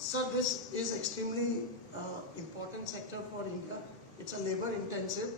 Sir, this is extremely important sector for India. It's a labor intensive.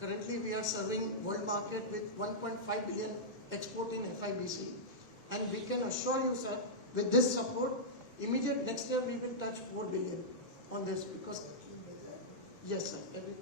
Currently we are serving world market with 1.5 billion export in FIBC. And we can assure you, sir, with this support, immediate next year we will touch 4 billion on this because, yes sir, every.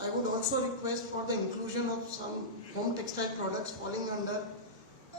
I would also request for the inclusion of some home textile products falling under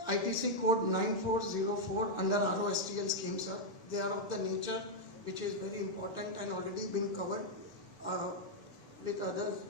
ITC code 9404 under ROSTL scheme, sir. They are of the nature which is very important and already been covered with others.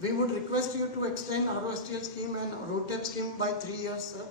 We would request you to extend ROSTL scheme and ROTEP scheme by 3 years, sir.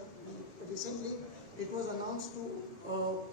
Recently, it was announced to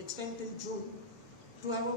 extend till June to have a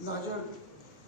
larger.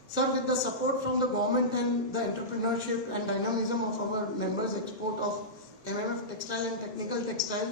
Sir, with the support from the government and the entrepreneurship and dynamism of our members' export of MMF textile and technical textile,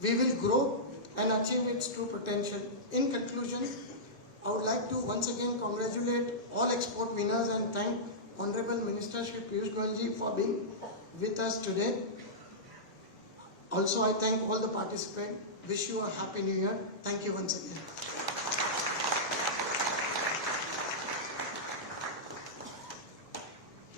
we will grow and achieve its true potential. In conclusion, I would like to once again congratulate all export winners and thank Honorable Minister Shri Piyush Goyal ji for being with us today. Also, I thank all the participants. Wish you a happy new year. Thank you once again.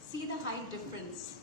See the height difference.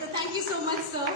So thank you so much, sir,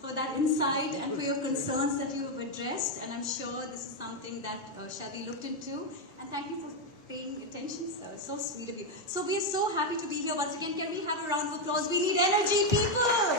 for that insight and for your concerns that you have addressed. And I'm sure this is something that shall be looked into. And thank you for paying attention, sir. So sweet of you. So we are so happy to be here once again. Can we have a round of applause? We need energy, people.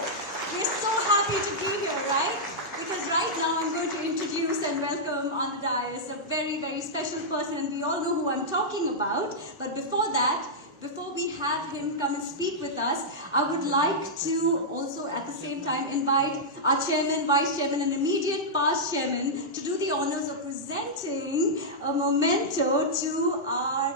We're so happy to be here, right? Because right now I'm going to introduce and welcome on the dais a very, very special person, and we all know who I'm talking about. But before that, before we have him come and speak with us, I would like to also at the same time invite our chairman, vice chairman and immediate past chairman to do the honors of presenting a memento to our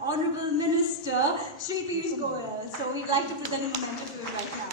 Honorable Minister, Shri Piyush Goyal. So we'd like to present a memento to him right now.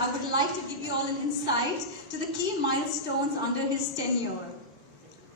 I would like to give you all an insight to the key milestones under his tenure.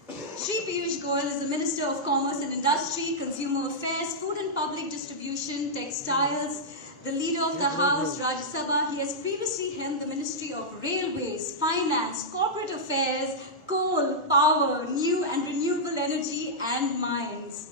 Shri Piyush Goyal is the Minister of Commerce and Industry, Consumer Affairs, Food and Public Distribution, Textiles, the Leader of the House, Rajya Sabha. He has previously held the Ministry of Railways, Finance, Corporate Affairs, Coal, Power, New and Renewable Energy and Mines.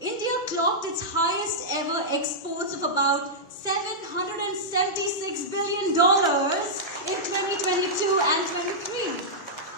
India clocked its highest ever exports of about $776 billion in 2022 and 23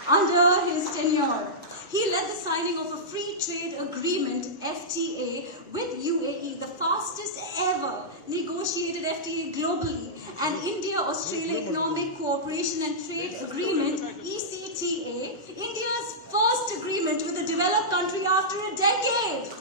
under his tenure. He led the signing of a free trade agreement, FTA, with UAE, the fastest ever negotiated FTA globally, and India-Australia Economic Cooperation and Trade Agreement, ECTA, India's first agreement with a developed country after a decade.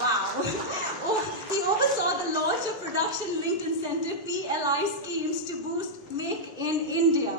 Wow. He oversaw the launch of production-linked incentive PLI schemes to boost Make in India.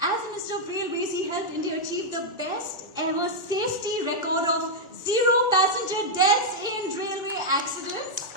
As Minister of Railways, he helped India achieve the best ever safety record of 0 passenger deaths in railway accidents.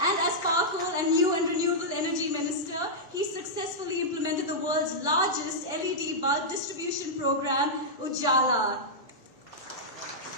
And as Power, Coal and New and Renewable Energy Minister, he successfully implemented the world's largest LED bulb distribution program, Ujala.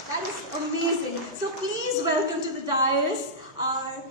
That is amazing. So please welcome to the dais our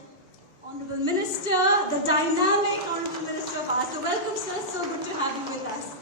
Honorable Minister, the dynamic Honorable Minister of ours. So welcome, sir. So good to have you with us.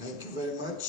Thank you very much.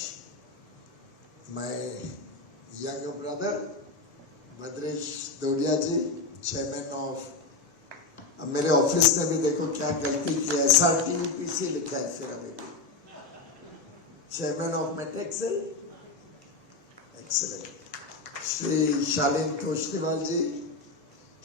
My younger brother, Badresh Dodia ji, chairman of मेरे office ने भी देखो क्या गलती की है SRTEPC लिखा है फिर अभी भी चेयरमैन ऑफ मेटेक्सेल excellent Shri Shalin Toshniwal ji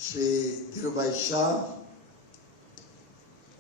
Shri Dhirubhai Shah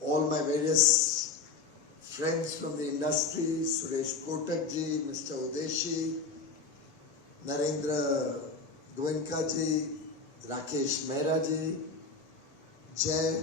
all my various friends from the industry, Suresh Kotak ji, Mr. Udeshi, Narendra Goenka ji, Rakesh Mehra ji, Jay,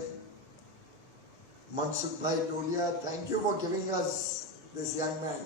Mansukh Bhai Dolia, thank you for giving us this young man.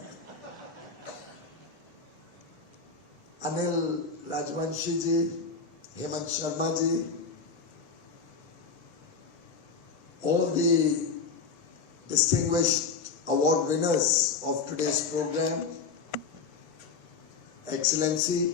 Anil Rajvanshi ji, Hemant Sharma ji, all the distinguished award winners of today's program, Excellency,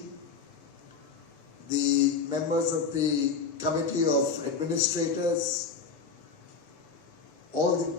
the members of the Committee of Administrators, all the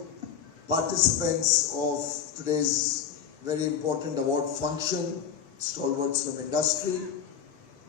participants of today's very important award function, stalwarts from industry,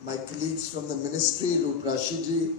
my colleagues from the ministry, Rup Rashi ji,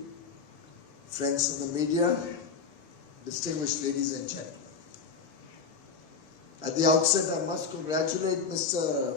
friends from the media, distinguished ladies and gentlemen. At the outset, I must congratulate Mr.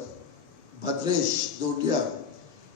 Bhadresh Dodia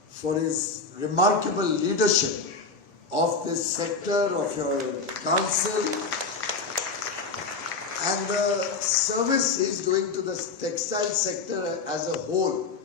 for his remarkable leadership of this sector, of your council, and the service he is doing to the textile sector as a whole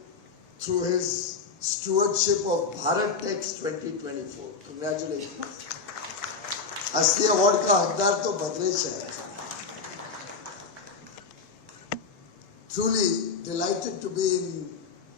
through his stewardship of Bharat Tex 2024. Congratulations. असली award का हकदार तो भद्रेश है. Truly delighted to be in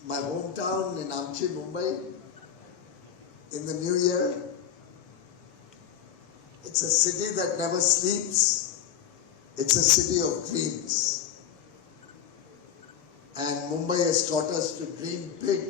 my hometown in Amchi, Mumbai in the new year. It's a city that never sleeps. It's a city of dreams. And Mumbai has taught us to dream big.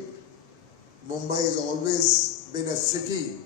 Mumbai has always been a city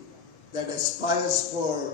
that aspires for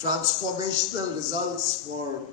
transformational results, for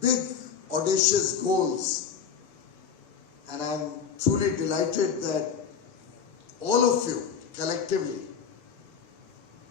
big, audacious goals. And I'm truly delighted that all of you collectively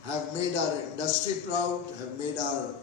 have made our industry proud, have made our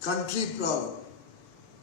country proud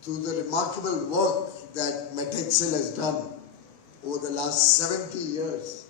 through the remarkable work that Metexcel has done over the last 70 years,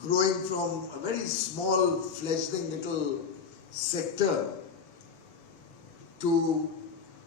growing from a very small fledgling little sector to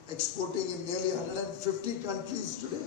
exporting in nearly 150 countries today.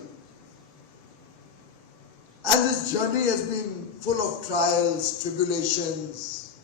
And this journey has been full of trials, tribulations.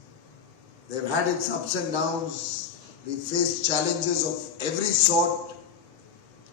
They've had its ups and downs. We faced challenges of every sort,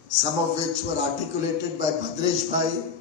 some of which were articulated by Bhadresh Bhai.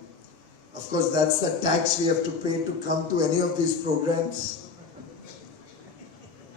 Of course, that's the tax we have to pay to come to any of these programs.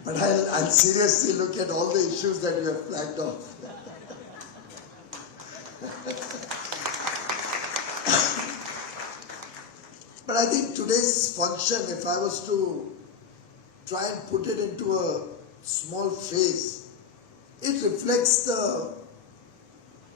But I'll seriously look at all the issues that you have flagged off. But I think today's function, if I was to try and put it into a small phrase, it reflects the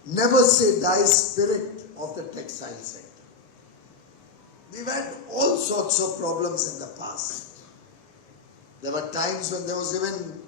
never say die spirit of the textile sector. We've had all sorts of problems in the past. There were times when there was even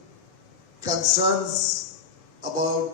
concerns about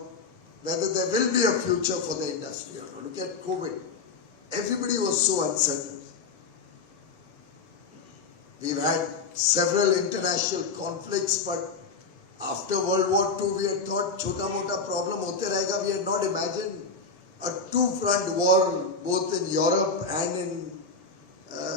whether there will be a future for the industry or not. Look at COVID. Everybody was so uncertain. We've had several international conflicts, but after World War II, we had thought chota mota problem hote rahega. We had not imagined a two-front war both in Europe and in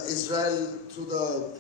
Israel through the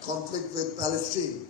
conflict with Palestine.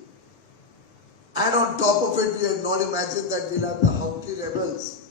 And on top of it, we had not imagined that we'll have the Houthi rebels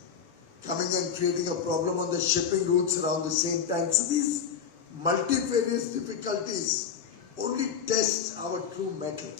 coming and creating a problem on the shipping routes around the same time. So these multifarious difficulties only test our true mettle.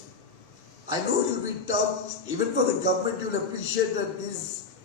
I know it will be tough, even for the government. You'll appreciate that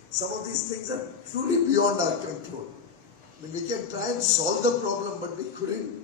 some of these things are truly beyond our control. I mean, we can try and solve the problem, but we couldn't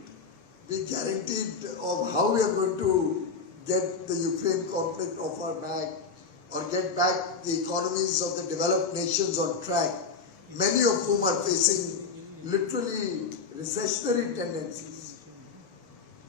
be guaranteed of how we are going to get the Ukraine conflict off our back or get back the economies of the developed nations on track, many of whom are facing literally recessionary tendencies.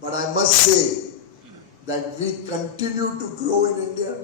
But I must say that we continue to grow in India.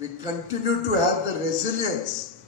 We continue to have the resilience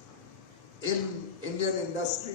in Indian industry.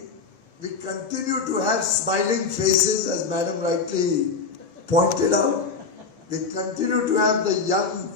We continue to have smiling faces, as Madam rightly pointed out. We continue to have the young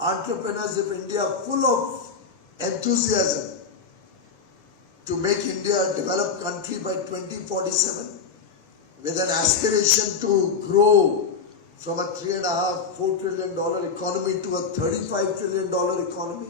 entrepreneurs of India full of enthusiasm. to make India a developed country by 2047, with an aspiration to grow from a $3.5–4 trillion economy to a $35 trillion economy,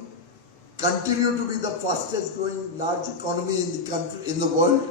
continue to be the fastest growing large economy in the country, in the world,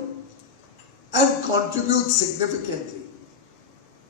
and contribute significantly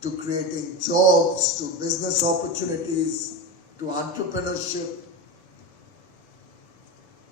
to creating jobs, to business opportunities, to entrepreneurship.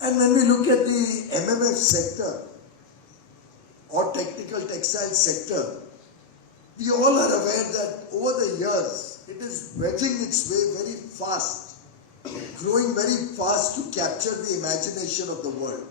And when we look at the MMF sector or technical textile sector, we all are aware that over the years, it is wedging its way very fast, growing very fast to capture the imagination of the world.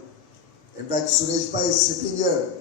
In fact, Suresh Bhai is sitting here.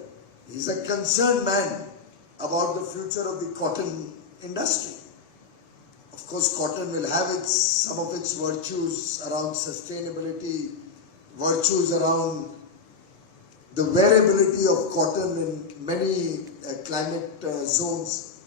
He's a concerned man about the future of the cotton industry. Of course, cotton will have some of its virtues around sustainability, virtues around the variability of cotton in many climate zones.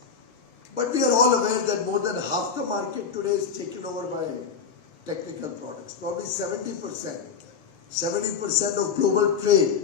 But we are all aware that more than half the market today is taken over by technical products. Probably 70%. 70% of global trade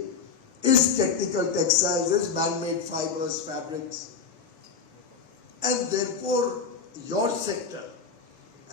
is technical textiles, is man-made fibers, fabrics. And therefore, your sector,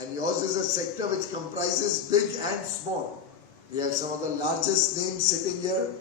and yours is a sector which comprises big and small. We have some of the largest names sitting here.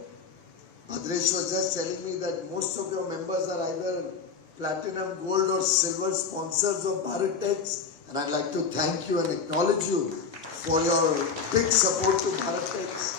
Bhadresh was just telling me that most of your members are either platinum, gold or silver sponsors of BharatTex, and I'd like to thank you and acknowledge you for your big support to BharatTex.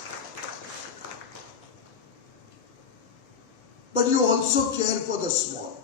But you also care for the small,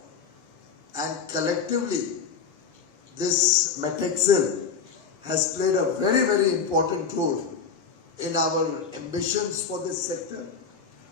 and collectively this Metexil has played a very, very important role in our ambitions for this sector.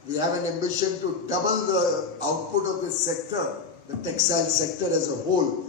We have an ambition to double the output of this sector, the textile sector as a whole,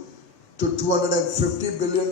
to $250 billion.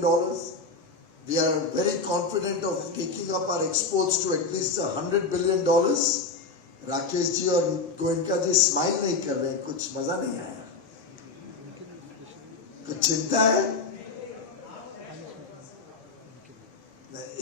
We are very confident of taking up our exports to at least $100 billion. Rakesh ji और गोयनका जी smile नहीं कर रहे हैं, कुछ मजा नहीं आया, कुछ चिंता है?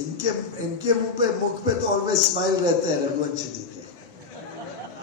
इनके मुख पे तो ऑलवेज स्माइल रहते हैं रघुवंशी जी के.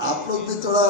आप लोग भी थोड़ा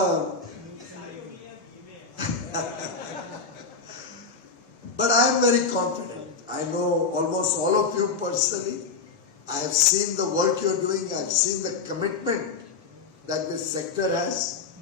but I am very confident. I know almost all of you personally. I have seen the work you are doing. I have seen the commitment that this sector has.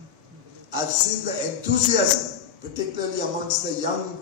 I have seen the enthusiasm, particularly amongst the young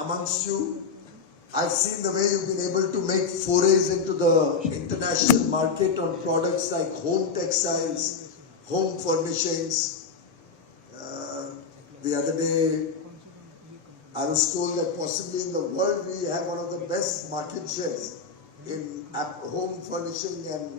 amongst you. I've seen the way you've been able to make forays into the international market on products like home textiles, home furnishings. The other day, I was told that possibly in the world we have one of the best market shares in home furnishing and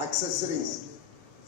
accessories.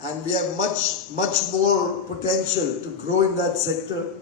And we have much, much more potential to grow in that sector.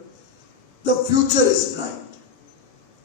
The future is bright.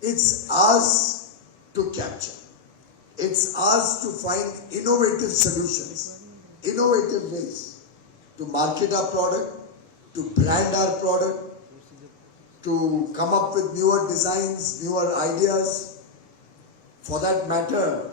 It's ours to capture. It's ours to find innovative solutions, innovative ways to market our product, to brand our product, to come up with newer designs, newer ideas. For that matter,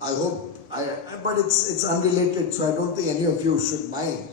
but it's unrelated, so I don't think any of you should mind.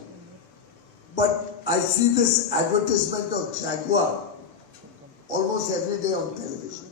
But I see this advertisement of Jaguar almost every day on television.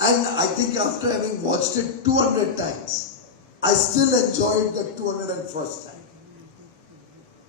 And I think after having watched it 200 times, I still enjoyed the 201st time.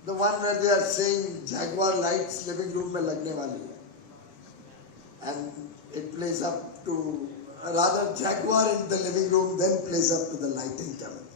The one where they are saying Jaguar lights living room mein lagne wali hai. And it plays up to, rather Jaguar in the living room then plays up to the lighting company.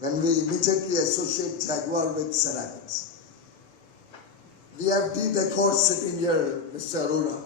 When we immediately associate Jaguar with ceramics. We have D-Decor sitting here, Mr. Arora.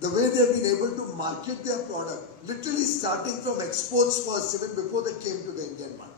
The way they have been able to market their product, literally starting from exports first, even before they came to the Indian market.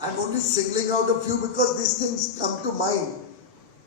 I'm only singling out a few because these things come to mind,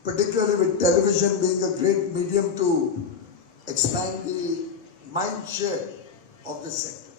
particularly with television being a great medium to expand the mind share of the sector.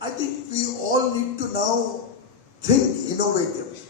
I think we all need to now think innovative.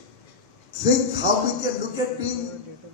Think how we can look at being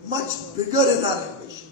much bigger in our ambition,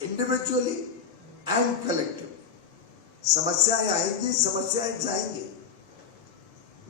individually and collectively. समस्याएं आएंगी, समस्याएं जाएंगी.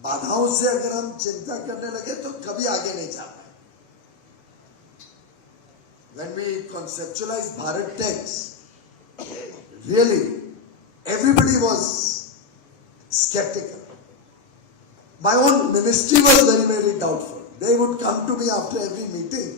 बाधाओं से अगर हम चिंता करने लगे तो कभी आगे नहीं जा पाए. When we conceptualized Bharat Tax, really everybody was skeptical. My own ministry was very, very doubtful. They would come to me after every meeting.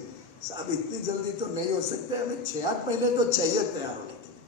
साहब इतनी जल्दी तो नहीं हो सकते, हमें 6-8 महीने तो चाहिए तैयार होने के लिए.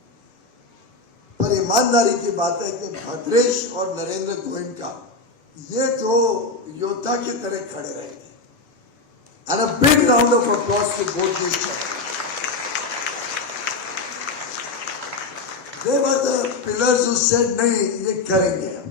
पर ईमानदारी की बात है कि भद्रेश और नरेंद्र गोयनका ये दो योद्धा की तरह खड़े रहे थे. And a big round of applause to both these gentlemen. They were the pillars who said नहीं ये करेंगे हम.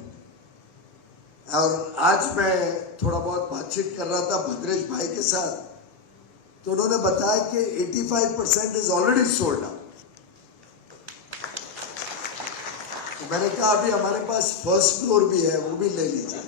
और आज मैं थोड़ा बहुत बातचीत कर रहा था भद्रेश भाई के साथ, तो उन्होंने बताया कि 85% इज ऑलरेडी सोल्ड आउट. तो मैंने कहा अभी हमारे पास फर्स्ट फ्लोर भी है, वो भी ले लीजिए.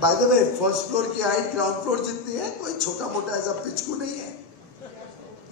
By the way first floor की हाइट ग्राउंड फ्लोर जितनी है, कोई छोटा मोटा ऐसा पिचकू नहीं है.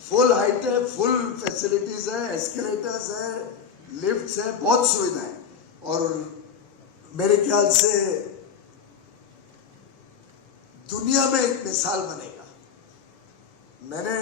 फुल हाइट है, फुल फैसिलिटीज है, एस्केलेटर्स है, लिफ्ट्स है, बहुत सुविधाएं. और मेरे ख्याल से दुनिया में एक मिसाल बनेगा. मैंने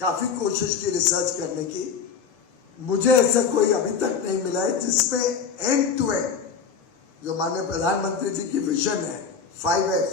काफी कोशिश की रिसर्च करने की, मुझे ऐसा कोई अभी तक नहीं मिला है जिसमें एंड टू एंड जो माननीय प्रधानमंत्री जी की विजन है 5F,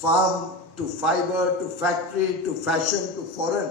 farm to fibre to factory to fashion to foreign,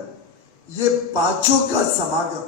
ये पांचों का समागम,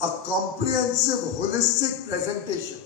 a comprehensive holistic presentation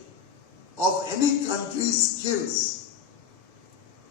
of any country's skills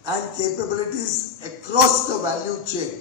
and capabilities across the value chain.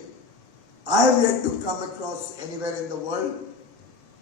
I have yet to come across anywhere in the world.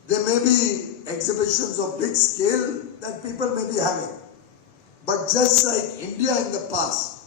There may be exhibitions of big scale that people may be having. But just like India in the past,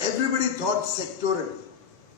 everybody thought sectoral.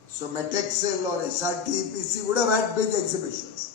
So Metexcel or SRTEPC would have had big exhibitions.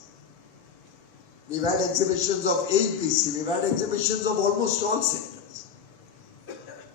We've had exhibitions of AEPC, we've had exhibitions of almost all sectors.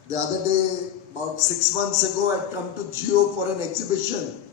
The other day, about 6 months ago, I had come to Jio for an exhibition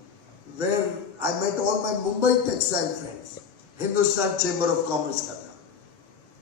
where I met all my Mumbai textile friends. Hindustan chamber of commerce का था.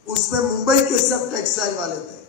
उसमें मुंबई के सब textile वाले थे,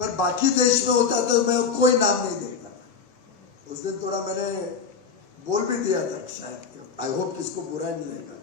पर बाकी देश में होता तो मैं कोई नाम नहीं देखता था. उस दिन थोड़ा मैंने बोल भी दिया था, शायद आई होप किसको बुरा नहीं लगेगा.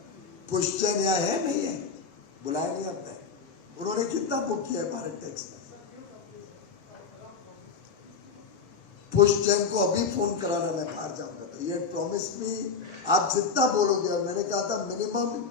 पुष्टन यहाँ है नहीं है, बुलाया नहीं आपने. उन्होंने कितना बुक किया है भारत टैक्स में. पुष्टन को अभी फोन कराना, मैं बाहर जाऊंगा तो ये प्रॉमिस मी आप जितना बोलोगे. और मैंने कहा था मिनिमम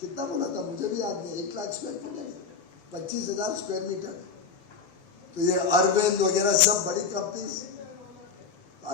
कितना बोला था मुझे भी याद नहीं, 1 लाख स्क्वायर फीट है, 25,000 स्क्वायर मीटर. तो ये अरविंद वगैरह सब बड़ी कंपनी,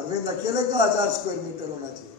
अरविंद अकेले का 1000 स्क्वायर मीटर होना चाहिए.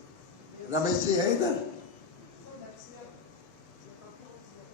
रमेश जी है इधर,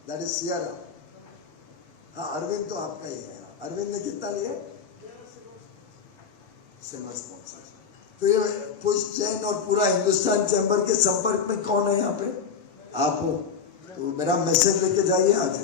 दैट इज सियारा. हाँ अरविंद तो आपका ही है. अरविंद ने कितना लिया? Silver sponsor. तो ये पुष्ट जैन और पूरा हिंदुस्तान चैम्बर के संपर्क में कौन है यहाँ पे? आप हो. तो मेरा मैसेज लेके जाइए आज.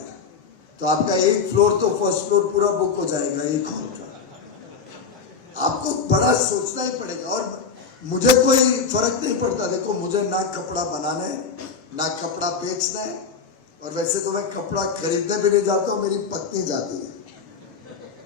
तो आपका एक फ्लोर तो फर्स्ट फ्लोर पूरा बुक हो जाएगा एक हॉल का. आपको बड़ा सोचना ही पड़ेगा. और मुझे कोई फर्क नहीं पड़ता. देखो मुझे ना कपड़ा बनाना है ना कपड़ा बेचना है. और वैसे तो मैं कपड़ा खरीदने भी नहीं जाता हूँ, मेरी पत्नी जाती है.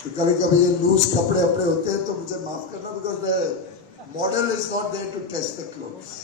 तो कभी कभी ये लूज कपड़े अपने होते हैं तो मुझे माफ करना, because the model is not there to test the clothes.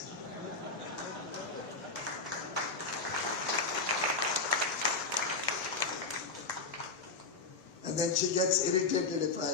And then she gets irritated if I,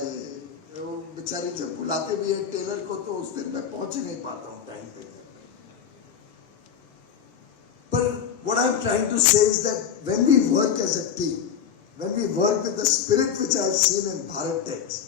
वो बेचारी जब बुलाते भी है टेलर को तो उस दिन मैं पहुंच ही नहीं पाता हूँ टाइम पे. But what I'm trying to say is that when we work as a team, when we work with the spirit which I've seen in Bharat Tax,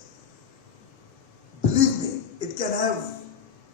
believe me, it can have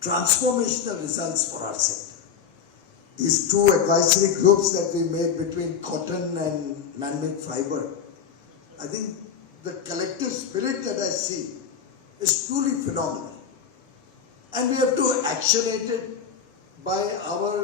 transformational results for our sector. These 2 advisory groups that we made between cotton and man-made fiber, I think the collective spirit that I see is truly phenomenal. And we have to actionate it by our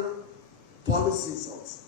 policies also.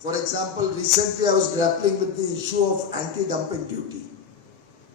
For example, recently I was grappling with the issue of anti-dumping duty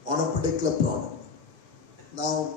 on a particular product. Now,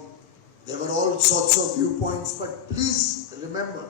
there were all sorts of viewpoints, but please remember,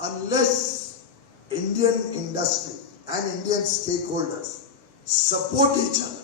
unless Indian industry and Indian stakeholders support each other,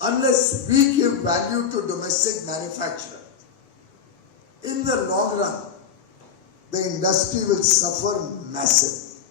unless we give value to domestic manufacture, in the long run, the industry will suffer massive.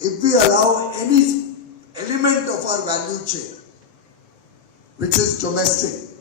If we allow any element of our value chain, which is domestic,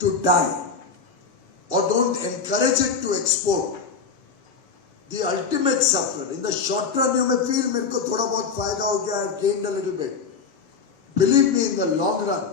to die, or don't encourage it to export, the ultimate sufferer. In the short run, you may feel, मेरे को थोड़ा बहुत फायदा हो गया, I've gained a little bit. Believe me, in the long run,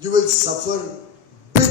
you will suffer big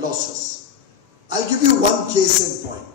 losses. I'll give you one case in point.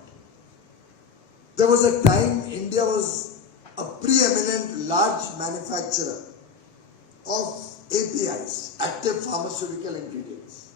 There was a time India was a preeminent large manufacturer of APIs, active pharmaceutical ingredients.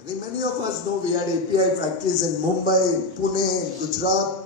I think many of us know we had API factories in Mumbai, in Pune, in Gujarat,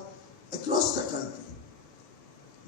across the country.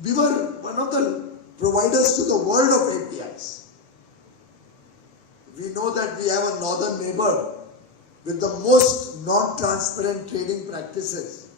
We were one of the providers to the world of APIs. We know that we have a northern neighbor with the most non-transparent trading practices,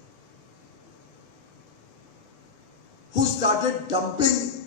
who started dumping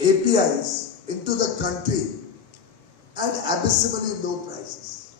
APIs into the country at abysmally low prices.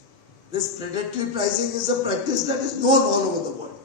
This predatory pricing is a practice that is known all over the world.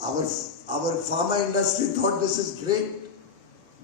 Our pharma industry thought this is great.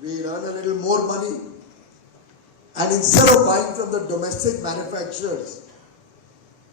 We earn a little more money. And instead of buying from the domestic manufacturers,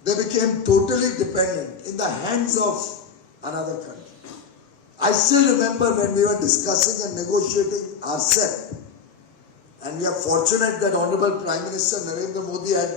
they became totally dependent in the hands of another country. I still remember when we were discussing and negotiating RCEP, and we are fortunate that Honorable Prime Minister Narendra Modi had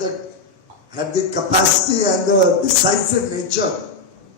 the capacity and the decisive nature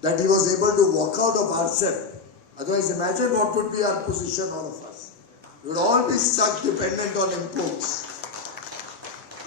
that he was able to walk out of RCEP. Otherwise, imagine what would be our position, all of us. We would all be stuck dependent on imports.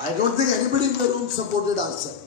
I don't think anybody in the room supported RCEP.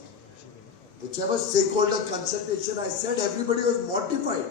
Whichever stakeholder consultation I said, everybody was mortified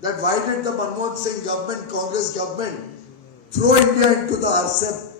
that why did the Manmohan Singh government, Congress government, throw India into the RCEP,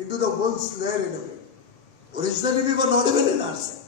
into the wolf's lair in a way. Originally we were not even in RCEP.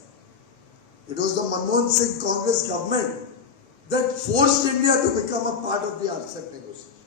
It was the Manmohan Singh Congress government that forced India to become a part of the RCEP negotiation.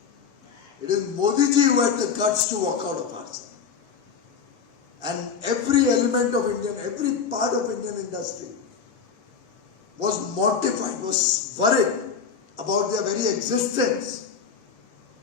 It is Modi ji who had the guts to walk out of RCEP. And every element of Indian, every part of Indian industry was mortified, was worried about their very existence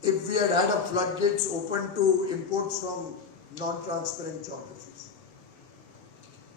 if we had had a floodgates open to imports from non-transparent geographies.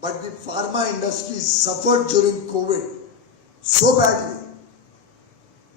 But the pharma industry suffered during COVID so badly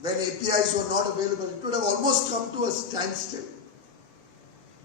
when APIs were not available. It would have almost come to a standstill.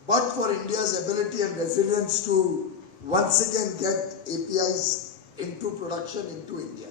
But for India's ability and resilience to once again get APIs into production into India.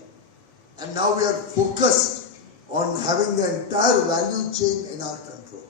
And now we are focused on having the entire value chain in our control.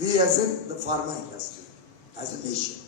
We as in the pharma industry, as a nation.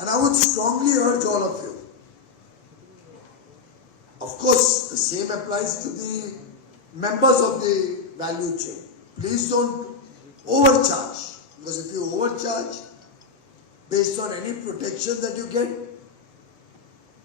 And I would strongly urge all of you. Of course, the same applies to the members of the value chain. Please don't overcharge. Because if you overcharge based on any protection that you get,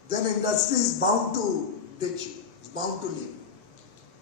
then industry is bound to ditch you, it's bound to leave.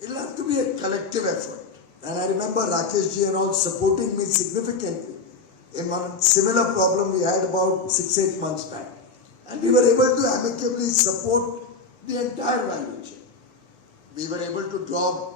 It'll have to be a collective effort. And I remember Rakesh ji and all supporting me significantly in one similar problem we had about 6-8 months back. And we were able to amicably support the entire value chain. We were able to draw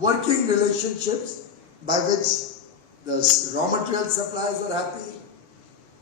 working relationships by which the raw material suppliers were happy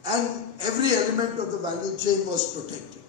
and every element of the value chain was protected.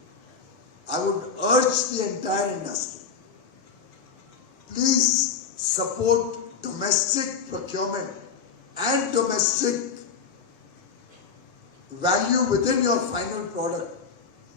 I would urge the entire industry, please support domestic procurement and domestic value within your final product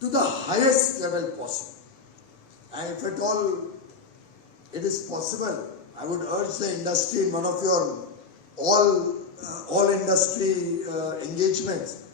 to the highest level possible. And if at all it is possible, I would urge the industry in one of your all industry engagements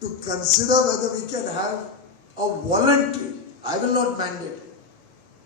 to consider whether we can have a voluntary, I will not mandate,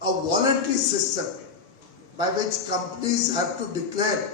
a voluntary system by which companies have to declare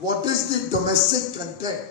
what is the domestic content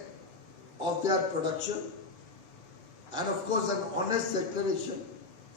of their production. And of course an honest declaration.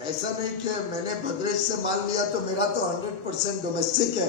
ऐसा नहीं कि मैंने भद्रेश से माल लिया तो मेरा तो 100% domestic है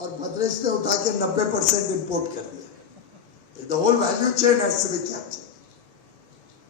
और भद्रेश ने उठा के 90% इंपोर्ट कर दिया. The whole value chain has to be captured.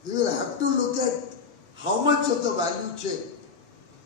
we will have to look at how much of the value chain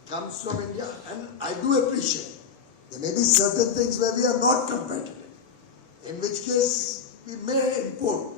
comes from India, and I do appreciate there may be certain things where we are not competitive, in which case we may import.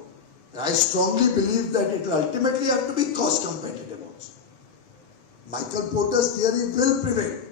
I strongly believe that it will ultimately have to be cost competitive also. Michael Porter's theory will prevail.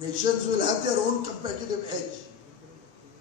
Nations will have their own competitive edge.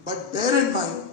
But bear in mind,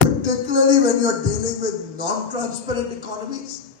particularly when you are dealing with non-transparent economies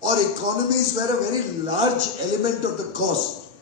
or economies where a very large element of the cost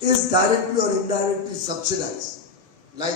is directly or indirectly subsidized, like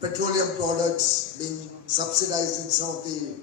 petroleum products being subsidized in some of the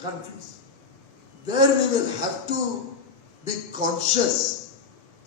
countries. There we will have to be conscious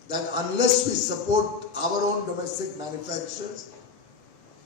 that unless we support our own domestic manufacturers,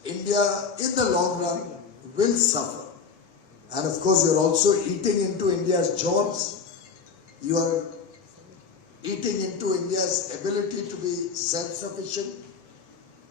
India in the long run will suffer. And of course you are also eating into India's jobs. You are eating into India's ability to be self-sufficient,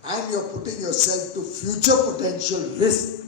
and you are putting yourself to future potential risk.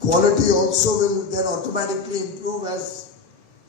Quality also will then automatically improve as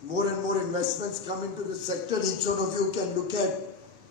more and more investments come into the sector. Each one of you can look at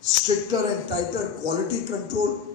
stricter and tighter quality control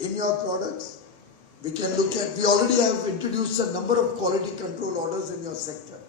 in your products. We can look at, we already have introduced a number of quality control orders in your sector.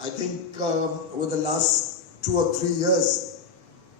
I think over the last 2 or 3 years,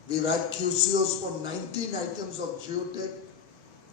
we've had QCOs for 19 items of geotech,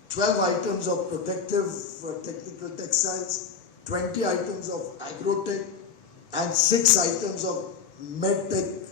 12 items of protective technical textiles, 20 items of agrotech, and 6 items of medtech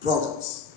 products.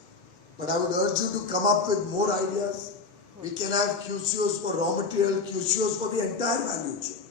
But I would urge you to come up with more ideas. We can have QCOs for raw material, QCOs for the entire value chain.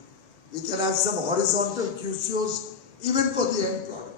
We can have some horizontal QCOs even for the end product,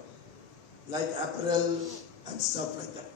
like apparel and stuff like that.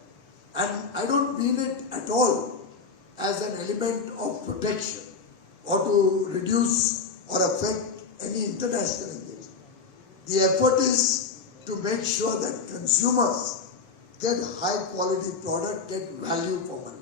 And I don't mean it at all as an element of protection or to reduce or affect any international engagement. The effort is to make sure that consumers get high quality product, get value for money.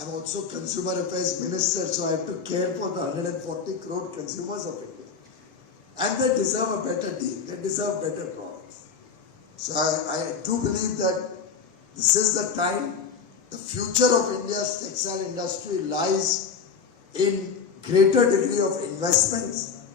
I'm also Consumer Affairs Minister, so I have to care for the 140 crore consumers of India. And they deserve a better deal, they deserve better products. So I do believe that this is the time. The future of India's textile industry lies in greater degree of investments,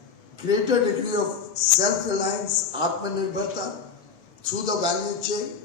greater degree of self-reliance, Atmanirbharta, through the value chain.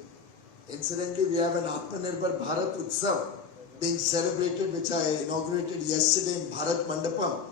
Incidentally, we have an Atmanirbhar Bharat Utsav being celebrated, which I inaugurated yesterday in Bharat Mandapam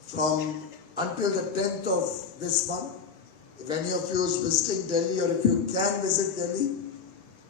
from until the 10th of this month. If any of you is visiting Delhi, or if you can visit Delhi,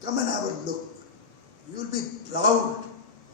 come and have a look. You will be proud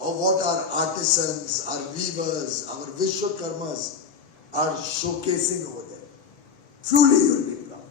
of what our artisans, our weavers, our Vishwakarmas are showcasing over there. Truly you will be proud.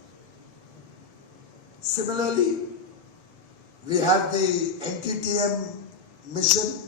Similarly, we have the NTTM mission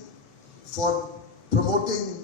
for promoting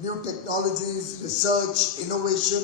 new technologies, research, innovation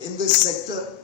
in this sector.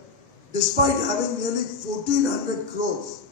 Despite having nearly 1,400 crores,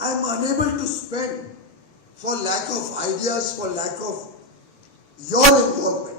I am unable to spend for lack of ideas, for lack of your involvement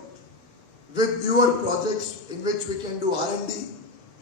with newer projects in which we can do R&D.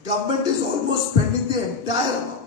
Government is almost spending the entire amount.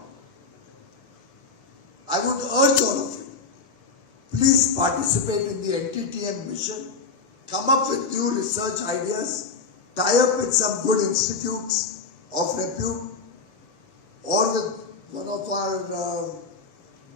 I would urge all of you, please participate in the NTTM mission, come up with new research ideas, tie up with some good institutes of repute, or with one of our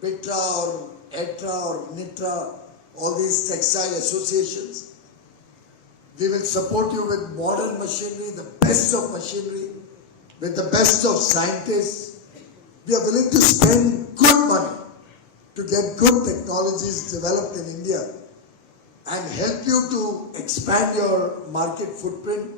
BITRA or ETRA or NITRA, all these textile associations. We will support you with modern machinery, the best of machinery, with the best of scientists. We are willing to spend good money to get good technologies developed in India and help you to expand your market footprint,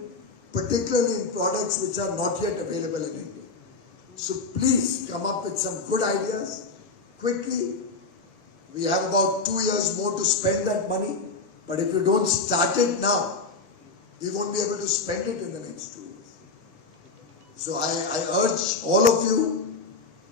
particularly in products which are not yet available in India. So please come up with some good ideas quickly. We have about 2 years more to spend that money, but if you don't start it now, we won't be able to spend it in the next 2 years. So I urge all of you,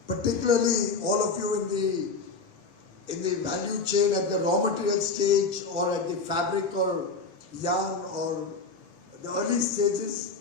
particularly all of you in the value chain at the raw material stage or at the fabric or yarn or the early stages,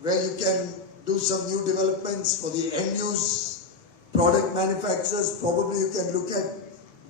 where you can do some new developments for the end use product manufacturers. Probably you can look at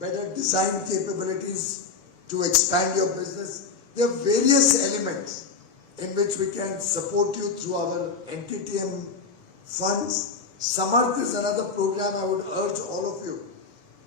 better design capabilities to expand your business. There are various elements in which we can support you through our NTTM funds. Samarth is another program I would urge all of you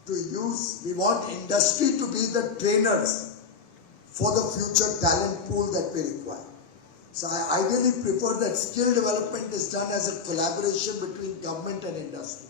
to use. We want industry to be the trainers for the future talent pool that we require. So I ideally prefer that skill development is done as a collaboration between government and industry.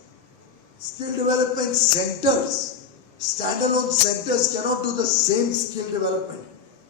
Skill development centers, standalone centers cannot do the same skill development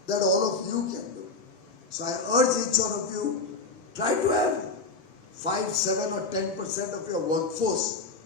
that all of you can do. So I urge each one of you, try to have 5, 7 or 10% of your workforce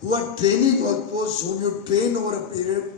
who are training workforce, whom you train over a period,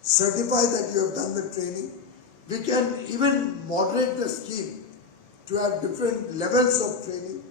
certify that you have done the training. We can even moderate the scheme to have different levels of training,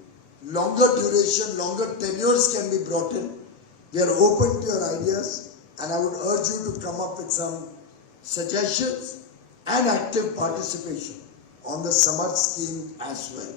longer duration, longer tenures can be brought in. We are open to your ideas, and I would urge you to come up with some suggestions and active participation on the Samarth scheme as well.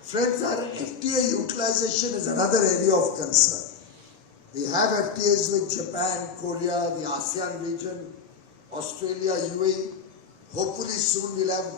Friends, our FTA utilization is another area of concern. We have FTAs with Japan, Korea, the ASEAN region, Australia, UAE. Hopefully soon we'll have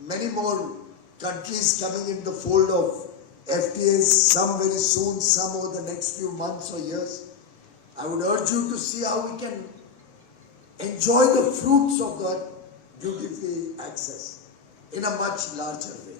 many more countries coming in the fold of FTAs, some very soon, some over the next few months or years. I would urge you to see how we can enjoy the fruits of that duty-free access in a much larger way.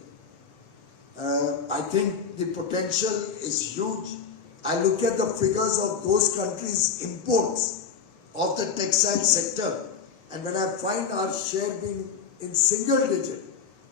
I think the potential is huge. I look at the figures of those countries' imports of the textile sector, and when I find our share being in single digit,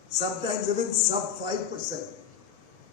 sometimes even sub 5%,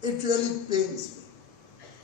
it really pains me.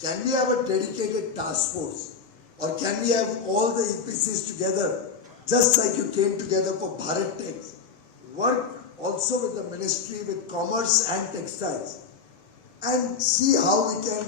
Can we have a dedicated task force, or can we have all the EPCs together, just like you came together for Bharat Tex, work also with the ministry, with commerce and textiles, and see how we can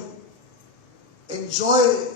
enjoy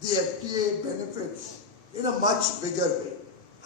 the FTA benefits in a much bigger way.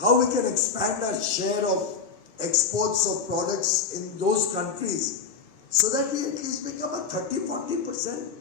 How we can expand our share of exports of products in those countries so that we at least become a 30-40%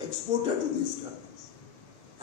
exporter to these countries.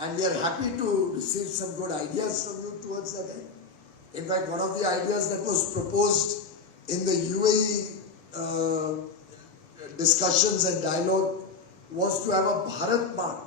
And we are happy to receive some good ideas from you towards that end. In fact, one of the ideas that was proposed in the UAE discussions and dialogue was to have a Bharat Mart,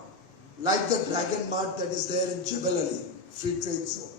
like the Dragon Mart that is there in Jebel Ali, free trade zone.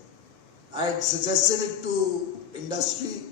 I had suggested it to industry.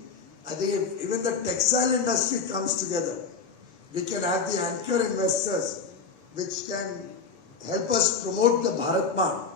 I think if even the textile industry comes together, we can have the anchor investors which can help us promote the Bharat Mart.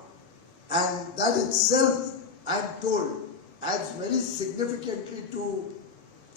And that itself, I am told, adds very significantly to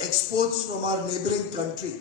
exports from our neighboring country.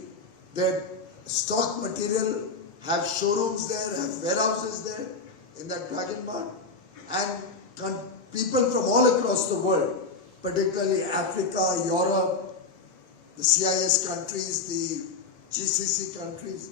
Their stock material have showrooms there, have warehouses there in that Dragon Mart, and people from all across the world, particularly Africa, Europe, the CIS countries, the GCC countries,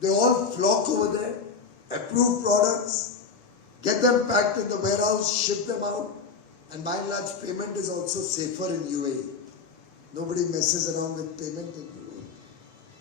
they all flock over there, approve products, get them packed in the warehouse, ship them out, and by and large payment is also safer in UAE. Nobody messes around with payment in UAE.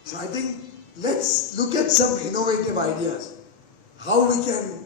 So I think let's look at some innovative ideas, how we can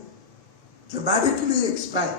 dramatically expand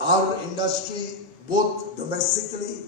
our industry both domestically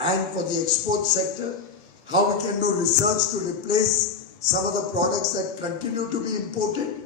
and for the export sector, how we can do research to replace some of the products that continue to be imported,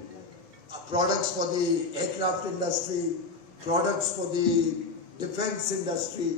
products for the aircraft industry, products for the defense industry.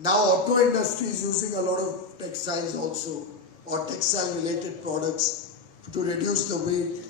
Now auto industry is using a lot of textiles also, or textile related products to reduce the weight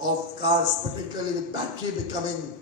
of cars, particularly with battery becoming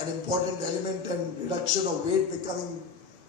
an important element and reduction of weight becoming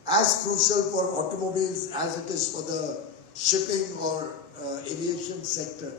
as crucial for automobiles as it is for the shipping or aviation sector.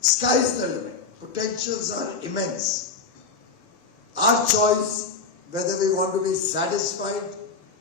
Sky's the limit. Potentials are immense. Our choice, whether we want to be satisfied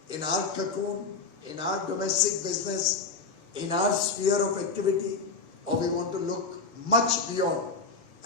in our cocoon, in our domestic business, in our sphere of activity, or we want to look much beyond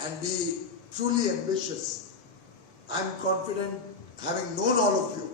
and be truly ambitious. I'm confident, having known all of you,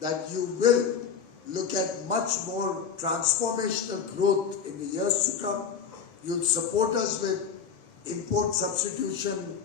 that you will look at much more transformational growth in the years to come, You'll support us with import substitution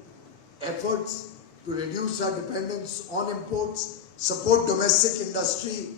efforts to reduce our dependence on imports, support domestic industry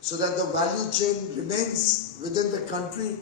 so that the value chain remains within the country.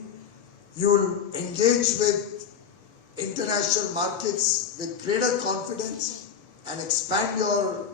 You'll engage with international markets with greater confidence and expand your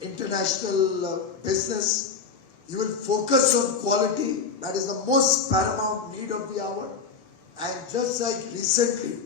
international business. You will focus on quality. That is the most paramount need of the hour. And just like recently,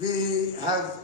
we have,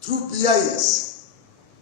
through BIS,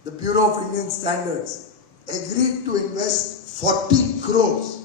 the Bureau of Indian Standards, agreed to invest 40 crores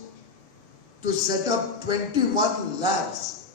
to set up 21 labs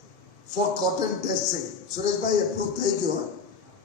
for cotton testing. Suresh bhai, approved hai kya?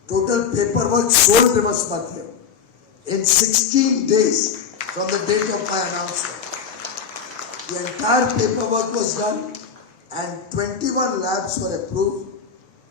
Total paperwork 16 divas mat hai. In 16 days from the date of my announcement, the entire paperwork was done and 21 labs were approved.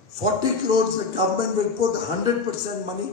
40 crores the government will put 100% money.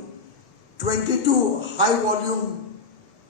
22 high volume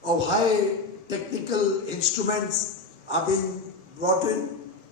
of high technical instruments are being brought in.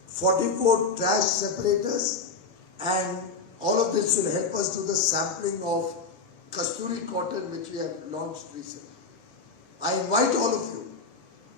44 trash separators, and all of this will help us do the sampling of Kasturi cotton which we have launched recently. I invite all of you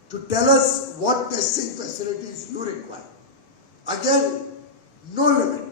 to tell us what testing facilities you require. Again, no limit.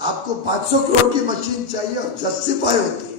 आपको 500 करोड़ की machine चाहिए और justify होती है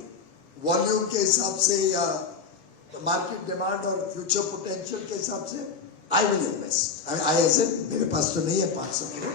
volume के हिसाब से या मार्केट डिमांड और फ्यूचर पोटेंशियल के हिसाब से, आई विल इन्वेस्ट. आई ऐसे मेरे पास तो नहीं है 500 crore.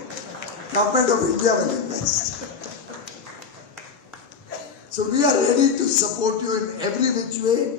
Government of India will invest. So we are ready to support you in every which way.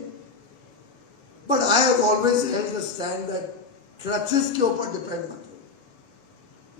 But I have always held the stand that crutches के ऊपर डिपेंड मत हो.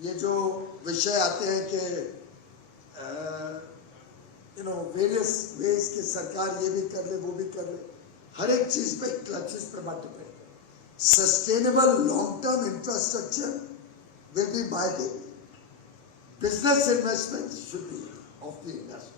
ये जो विषय आते हैं कि वेरियस वेज के सरकार ये भी कर ले वो भी कर ले, हर एक चीज पे क्लचेस पे मत depend. Sustainable long term infrastructure will be my baby. Business investments should be of the industry.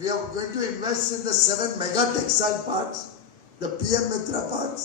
We are going to invest in the 7 mega textile parks, the PM Mitra parks,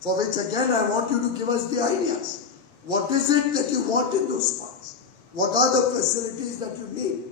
for which again I want you to give us the ideas. What is it that you want in those parks? What are the facilities that you need?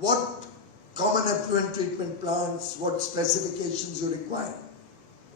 What common effluent treatment plants, what specifications you require?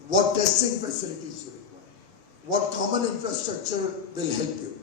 What testing facilities you require? What common infrastructure will help you?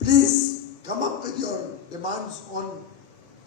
Please come up with your demands on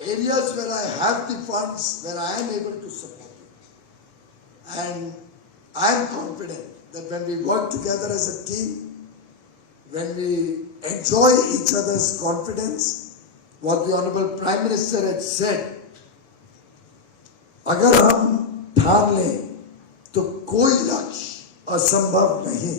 areas where I have the funds, where I am able to support you. And I am confident that when we work together as a team, when we enjoy each other's confidence, what the Honorable Prime Minister had said, अगर हम ठान लें तो कोई लक्ष्य असंभव नहीं,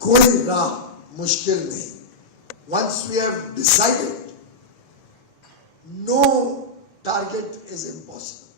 कोई राह मुश्किल नहीं. Once we have decided, no target is impossible.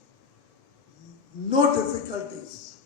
No difficulties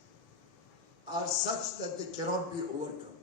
are such that they cannot be overcome.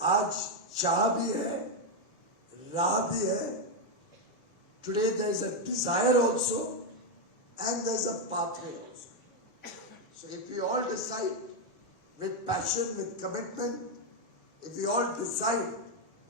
आज चाह भी है, राह भी है. Today there is a desire also, and there is a pathway also. So if we all decide with passion, with commitment, if we all decide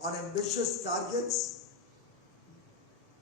on ambitious targets,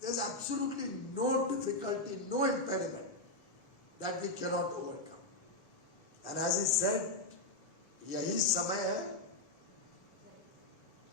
there's absolutely no difficulty, no impediment that we cannot overcome. And as he said, यही समय है,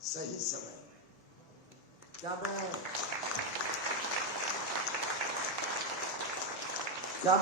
सही समय. क्या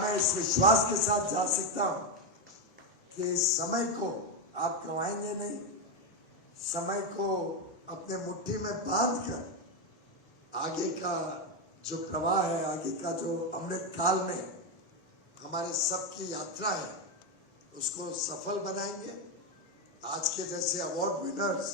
मैं इस विश्वास के साथ जा सकता हूं कि इस समय को आप गंवाएंगे नहीं? समय को अपने मुट्ठी में बांधकर आगे का जो प्रवाह है, आगे का जो अमृत काल में हमारे सबकी यात्रा है, उसको सफल बनाएंगे. आज के जैसे अवार्ड विनर्स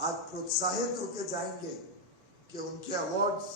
आज प्रोत्साहित होकर जाएंगे कि उनके अवार्ड्स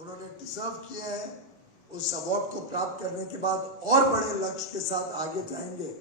उन्होंने डिजर्व किए हैं. उस अवार्ड को प्राप्त करने के बाद और बड़े लक्ष्य के साथ आगे जाएंगे.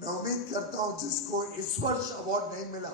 मैं उम्मीद करता हूं जिसको इस वर्ष अवार्ड नहीं मिला,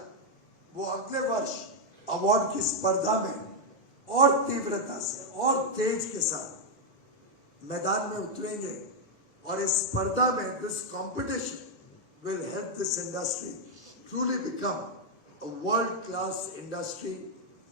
वो अगले वर्ष अवार्ड की स्पर्धा में और तीव्रता से और तेज के साथ मैदान में उतरेंगे. और इस स्पर्धा में this competition will help this industry truly become a world-class industry,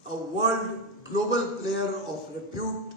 a world global player of repute,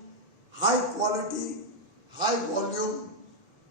high quality, high volume,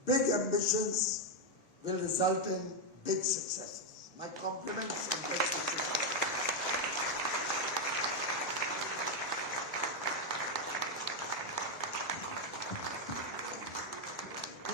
big ambitions will result in big successes. My compliments and best wishes.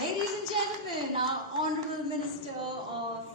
Ladies and gentlemen, our Honorable Minister of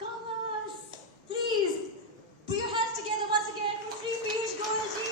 Commerce, please put your hands together once again for Sri Piyush Goyal ji.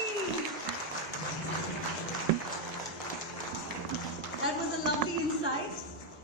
That was a lovely insight.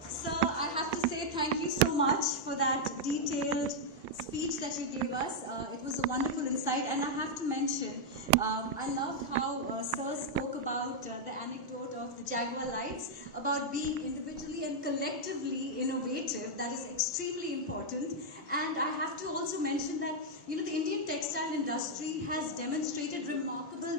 Sir, I have to say thank you so much for that detailed speech that you gave us. It was a wonderful insight, and I have to mention, I loved how Sir spoke about the anecdote of the Jaguar lights, about being individually and collectively innovative. That is extremely important. And I have to also mention that, the Indian textile industry has demonstrated remarkable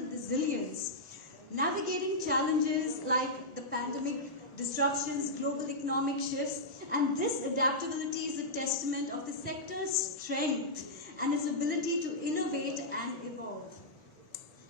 resilience, navigating challenges like the pandemic disruptions, global economic shifts, and this adaptability is a testament of the sector's strength and its ability to innovate and evolve.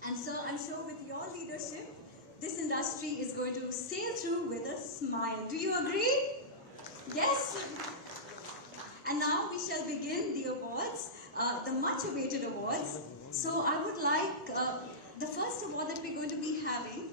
And so I'm sure with your leadership, this industry is going to sail through with a smile. Do you agree? Yes? And now we shall begin the awards, the much awaited awards. So I would like, the first award that we're going to be having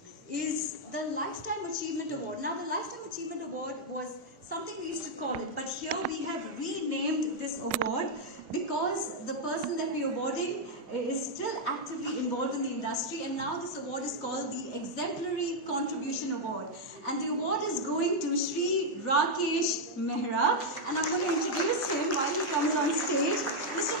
is the Lifetime Achievement Award. Now, the Lifetime Achievement Award was something we used to call it, but here we have renamed this award because the person that we're awarding is still actively involved in the industry, and now this award is called the Exemplary Contribution Award. And the award is going to Shri Rakesh Mehra, and I'm going to introduce him while he comes on stage. Mr.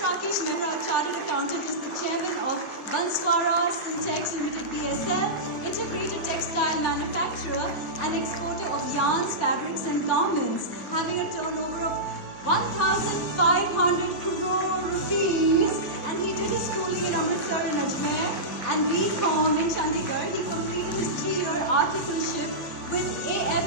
Rakesh Mehra, a chartered accountant, is the chairman of Banswara Syntex Limited BSL, integrated textile manufacturer and exporter of yarns, fabrics and garments, having a turnover of 1,500 crore rupees, and he did his schooling in Amritsar in Ajmer and BCom in Chandigarh. He completed his 3-year articleship with A.F.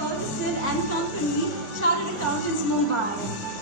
Ferguson and Company, Chartered Accountants, Mumbai.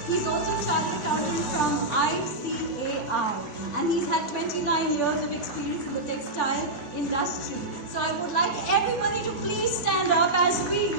He's also a chartered accountant from ICAI, and he's had 29 years of experience in the textile industry. So I would like everybody to please stand up as we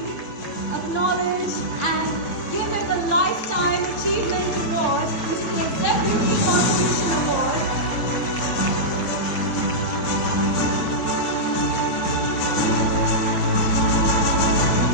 acknowledge and give him the Lifetime Achievement Award, which is the Exemplary Contribution Award.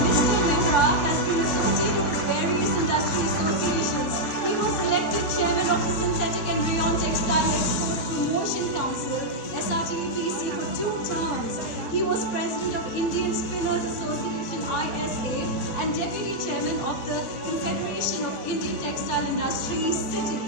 Mr. Mehra has been associated with various industry associations. He was elected chairman of the Synthetic and Rayon Textile Export Promotion Council, SRTEPC, for 2 terms. He was president of Indian Spinners Association, ISA, and deputy chairman of the Confederation of Indian Textile Industry, City.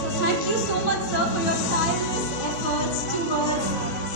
So thank you so much, sir, for your tireless efforts towards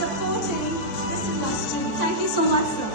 supporting this industry. Thank you so much, sir.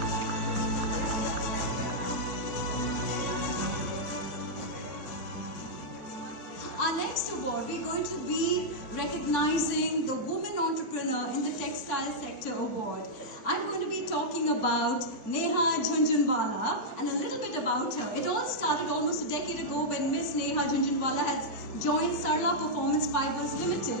Our next award, we're going to be recognizing the Woman Entrepreneur in the Textile Sector Award. I'm going to be talking about Neha Jhunjhunwala and a little bit about her. It all started almost a decade ago when Miss Neha Jhunjhunwala has joined Sarla Performance Fibers Limited.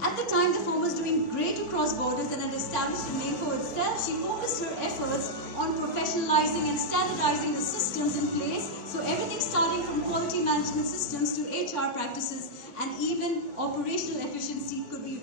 At the time, the firm was doing great across borders and had established a name for itself. She focused her efforts on professionalizing and standardizing the systems in place. So everything starting from quality management systems to HR practices and even operational efficiency could be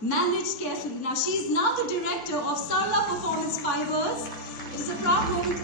managed carefully. Now, she's now the director of Sarla Performance Fibers. It is a proud moment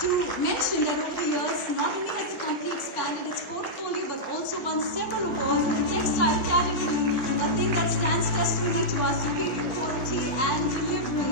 to mention that over the years, not only has the company expanded its portfolio, but also won several awards in the textile category, a thing that stands testimony to our superior quality and delivery.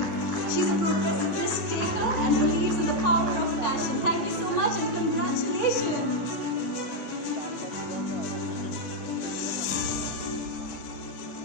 She's a progressive risk taker and believes in the power of passion. Thank you so much and congratulations.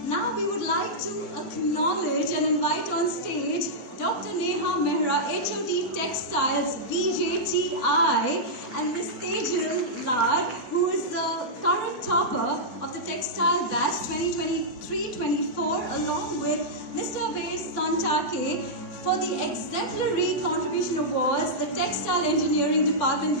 Now we would like to acknowledge and invite on stage Dr. Neha Mehra, HOD Textiles, VJTI, and Ms. Tejal Lad, who is the current topper of the Textile Batch 2023-24, along with Mr. Abhay Santake for the Exemplary Contribution Awards, the Textile Engineering Department,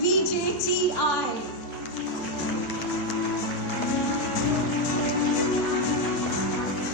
VJTI.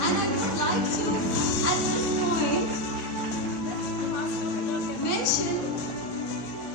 And I would like to at this point, mention,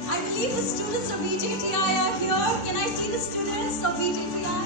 I believe the students of VJTI are here. Can I see the students of VJTI?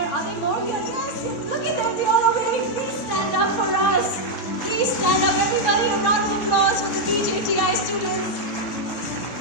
Are there more here? Yes, look at them, they all are waiting. Please stand up for us. Please stand up, everybody, a round of applause for the VJTI students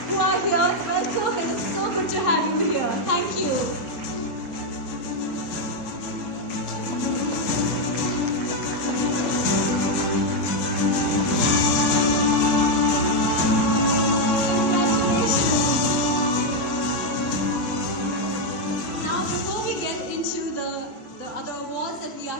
who are here. Welcome, and it's so good to have you here. Thank you.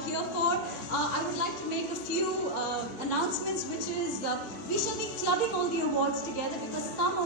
Here for, I would like to make a few announcements, which is we shall be clubbing all the awards together because some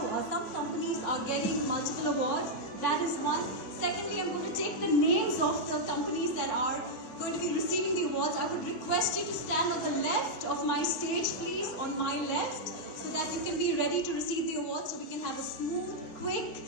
companies are getting multiple awards. That is one. Secondly, I'm going to take the names of the companies that are going to be receiving the awards. I would request you to stand on the left of my stage, please, on my left, so that you can be ready to receive the awards, so we can have a smooth, quick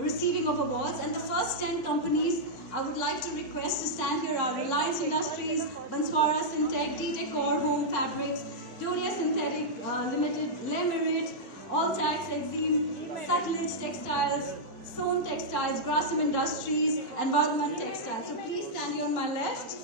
receiving of awards. And the first 10 companies I would like to request to stand here are Reliance Industries, Banswara Syntec, D-Decor Home Fabrics, Doria Synthetic Limited, Le Merit, Alltax Exim, Satellite Textiles, Sohn Textiles, Grasim Industries, and Vardhaman Textiles. So please stand here on my left.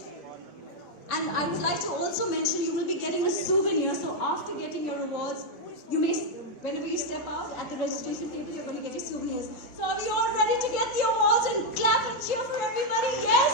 And I would like to also mention you will be getting a souvenir. So after getting your awards, you may, whenever you step out at the registration table, you're going to get your souvenirs. So are we all ready to get the awards and clap and cheer for everybody? Yes?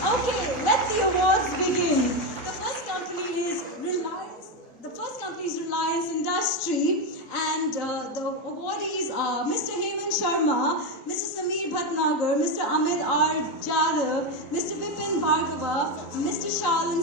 Okay, let the awards begin. The first company is Reliance. The first company is Reliance Industry, and the awardees are Mr. Hemant Sharma, Mr. Sameer Bhatnagar, Mr. Amit R. Jadhav, Mr. Vipin Bhargava, Mr. Shalini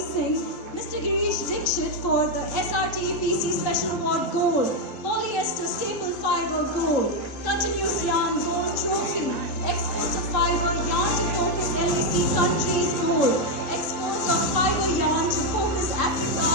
Singh, Mr. Girish Dixit for the SRTEPC Special Award Gold, Polyester Staple Fiber Gold, Continuous Yarn Gold Trophy, Exports of Fiber Yarn to Focus LAC Countries Gold, Exports of Fiber Yarn to Focus Africa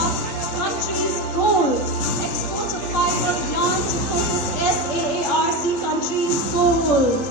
Countries Gold, Exports of Fiber Yarn to Focus SAARC Countries Gold.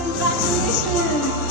Congratulations!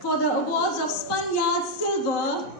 For the awards of Spun Yard Silver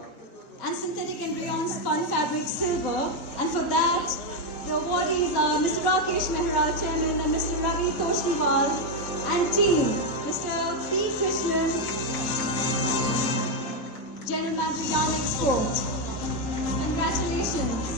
and Synthetic and Rayon Spun Fabric Silver, and for that the awardees are Mr. Rakesh Mehra, Chairman, and Mr. Ravi Toshniwal and team, Mr. P. Krishnan, General Manager Yarn Export. Congratulations.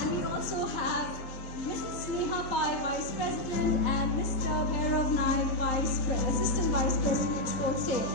And we also have Mrs. Sneha Pai, Vice President, and Mr. Bhairav Naik, Assistant Vice President, Export Sales.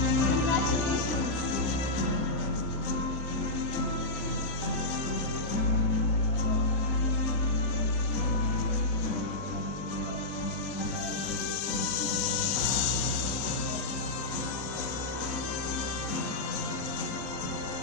Congratulations.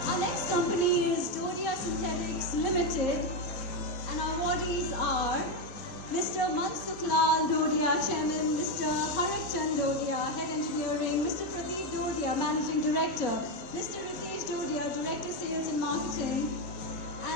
Our next company is Dodia Synthetics Limited, and our awardees are Mr. Mansukh Lal Dodia, Chairman, Mr. Harak Chand Dodia, Head Engineering, Mr. Pradeep Dodia, Managing Director, Mr. Ritesh Dodia, Director Sales and Marketing,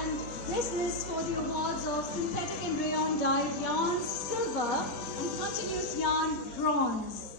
and this is for the awards of Synthetic and Rayon Dyed Yarn Silver and Continuous Yarn Bronze.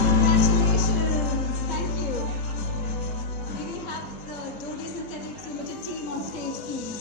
Congratulations! Thank you. May we have the Dodia Synthetics Limited team on stage, please?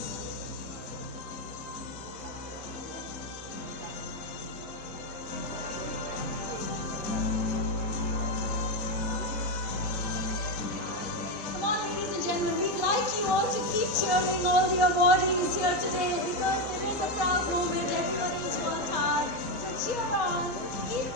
Come on, ladies and gentlemen, we'd like you all to keep cheering all the awardees here today because it is a proud moment. Everyone has worked hard. So cheer on. Keep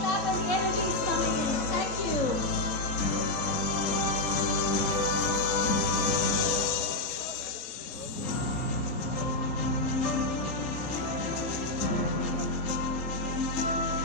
clapping. The energy is coming in. Thank you.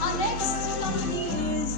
Our next company is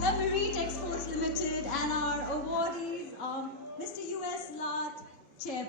the Merit Exports Limited, and our awardees are Mr. U.S. Lad,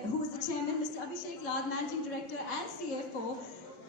who is the chairman, Mr. Abhishek Lad, Managing Director and CFO.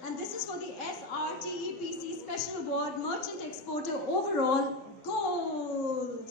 And this is for the SRTEPC Special Award Merchant Exporter Overall Gold.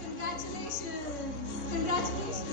Congratulations. Congratulations.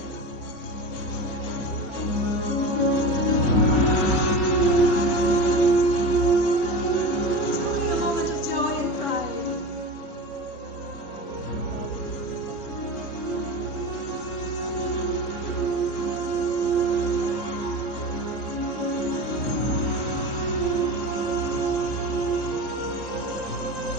Truly a moment of joy and pride.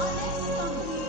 Our next company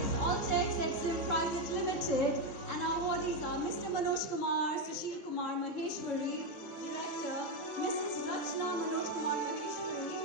is Altex Exim Private Limited, and our awardees are Mr. Manoj Kumar, Sushil Kumar Maheshwari, Director, Mrs. Rachna Manoj Kumar Maheshwari,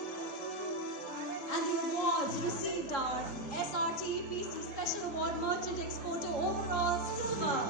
and the awards received are SRTEPC Special Award Merchant Exporter Overall Silver,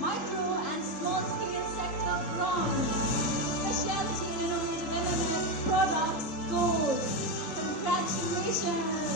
Micro and Small Scale Sector Bronze, Specialty and Innovative MMS Products Gold. Congratulations!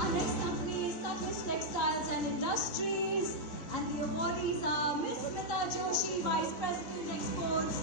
Our next company is Cutlass Textiles and Industries, and the awardees are Ms. Smita Joshi, Vice President Exports,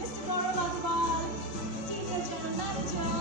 Mr. Gaurav Agarwal, Senior General Manager,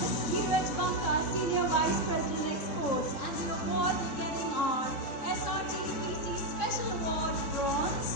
Mr. Dheeraj Banka, Senior Vice President Exports, and the award we're getting are SRTEPC Special Award Bronze,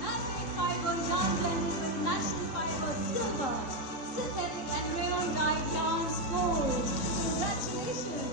Man-Made Fiber Yarn Blended with Natural Fiber Silver, Synthetic and Rayon Dyed Yarns Gold. Congratulations!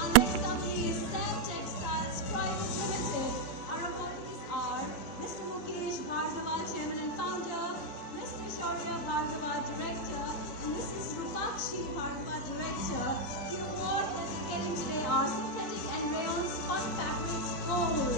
Our next company is Sam Textiles Private Limited. Our awardees are Mr. Mukesh Bhargava, Chairman and Founder, Mr. Shaurya Bhargava, Director, and Mrs. Rupakshi Bhargava, Director. The award that we're getting today are Synthetic and Rayon Spun Fabrics Gold.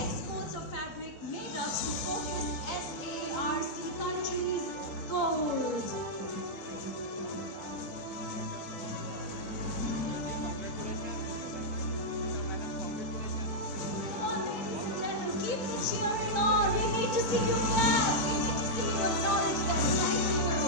Exports of fabric made up to focus SARC countries Gold. Come on, ladies and gentlemen, keep the cheering on. We need to see you clap. We need to see you acknowledge them. Thank you.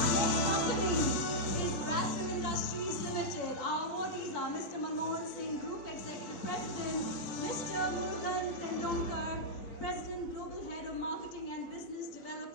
Our next company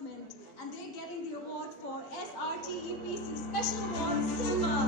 development, and they're getting the award for SRTEPC Special Award Silver.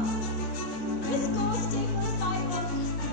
Viscose Taper Fiber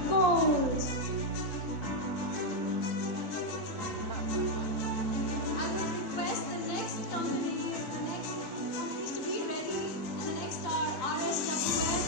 Gold. I would request the next companies to be ready, and the next are RSWF,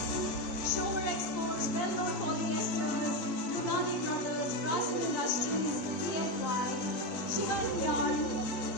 Shower Exports, Well-Known Polyesters, Lugani Brothers, Grassman Industries, CFY, Shivan Yarn,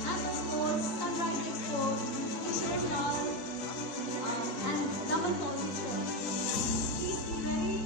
Amber Sports, Sunrise Exports, Ishwar Lal, and Daman Polyester. Please be ready.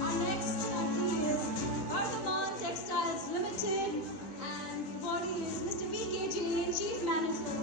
Our next company is Vardhaman Textiles Limited, and the body is Mr. V.K. Jain, Chief Manager,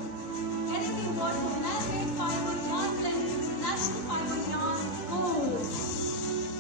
getting the award for man-made fiber yarn blended with natural fiber yarn gold.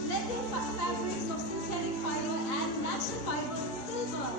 Blending fabrics of synthetic fiber and natural fiber silver.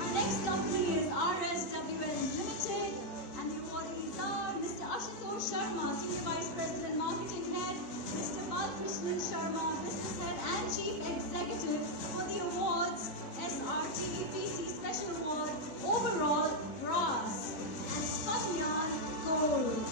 Our next company is RSWN Limited, and the awardees are Mr. Ashutosh Sharma, Senior Vice President Marketing Head, Mr. Balkrishnan Sharma, Business Head and Chief Executive for the awards SRTEPC Special Award Overall Brass and Spun Yarn Gold.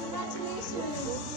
Congratulations.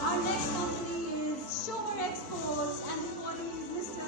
Our next company is Shower Exports, and the body is Mr.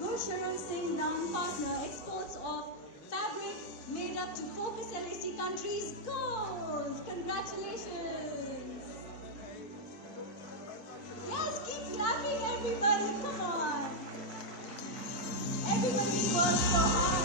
Gulsharan Singh Dan, partner, exports of fabric made up to focus LAC countries gold. Congratulations. Yes, keep clapping everybody, come on. Everybody works so hard.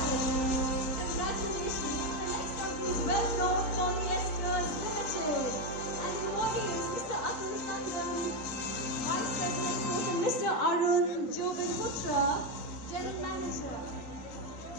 Congratulations. The next company is Well-Known Polyesters Limited, and the body is Mr. Atul Nandan, Vice President Export, and Mr. Arun Jobin Putra, General Manager.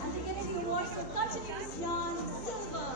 And they're getting the award for Continuous Yarn Silver.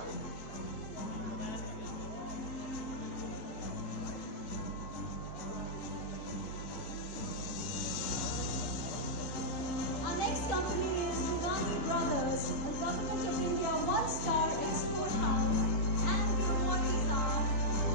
Our next company is Lugani Brothers, a Government of India one-star export house. And the awardees are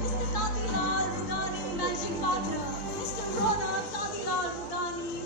Mr. Kandilal Lugani, Managing Partner, Mr. Rona Kandilal Lugani,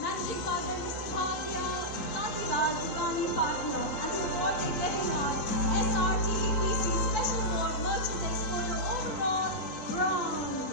Managing Partner, Mr. Bhavya Kandilal Lugani, Partner. And the award they're getting are SRTEPC Special Award Merchant Exporter Overall Bronze.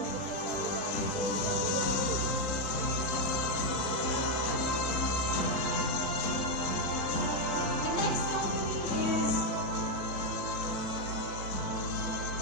The next company is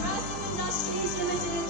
Grassman Industries Limited,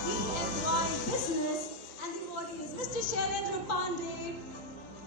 SEFY Business, and the body is Mr. Shailendra Pandey,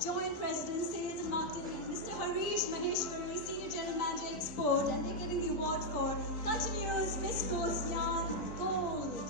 Joint President Sales and Marketing, and Mr. Harish Maheshwari, Senior General Manager Export, and they're getting the award for Continuous Viscose Yarn Gold.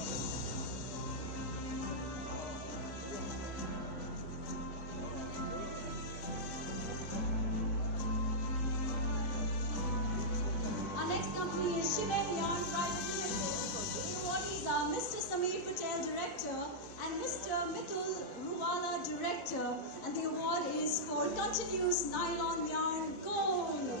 Our next company is Shivan Yarn Private Limited. The awardees are Mr. Sameer Patel, Director, and Mr. Mitul Ruwala, Director, and the award is for Continuous Nylon Yarn Gold.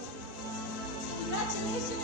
Congratulations!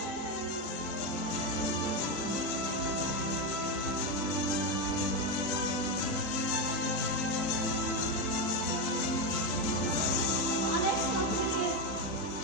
Our next company is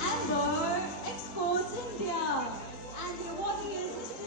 Amber Exports India, and the awardee is Mr.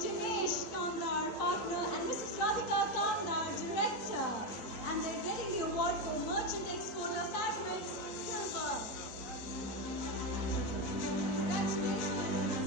Jinesh Kamlar, Partner, and Mrs. Radhika Kamlar, Director, and they're getting the award for Merchant Exporter Fabrics Silver. Congratulations!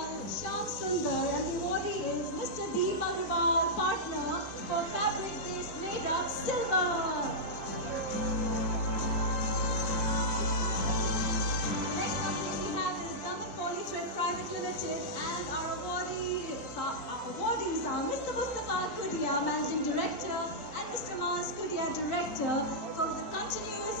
Director for the continuous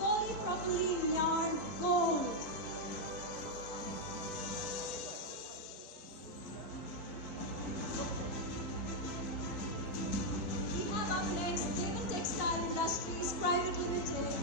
polypropylene yarn gold. We have up next Devon Textile Industries Private Limited.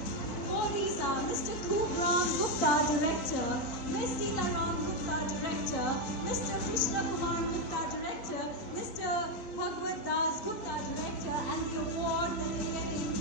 All these are Mr. Kubram Gupta, Director, Ms. Seelaram Gupta, Director, Mr. Krishna Kumar Gupta, Director, Mr. Bhagwat Das Gupta, Director, and the award that they're getting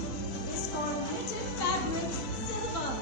is for Knitted Fabrics Silver.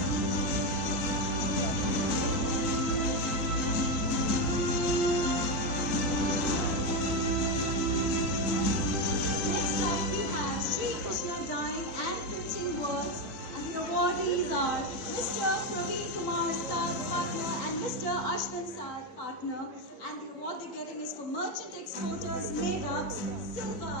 Next up we have Sri Krishna Dyeing and Printing Works, and the awardees are Mr. Praveen Kumar Saad Partner and Mr. Ashwin Saad Partner, and the award they're getting is for Merchant Exporters Made Ups Silver.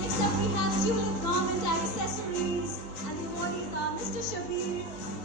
Next up we have Tulip Garment Accessories, and the awardees are Mr. Shabir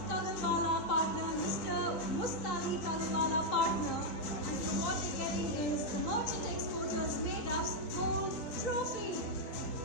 Kagalwala Partner, Mr. Mustali Kagalwala Partner, and the award they're getting is the Merchant Exporters Made Ups Gold Trophy.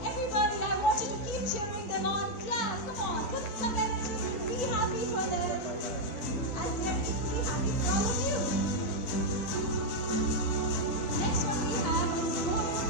Everybody, I want you to keep cheering them on. Clap, come on, put some energy, be happy for them, and they're equally happy for all of you. Next one we have is Gold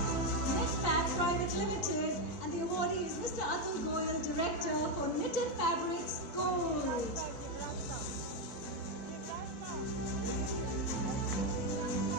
Knitpad Private Limited, and the awardee is Mr. Atul Goyal, Director for Knitted Fabrics Gold.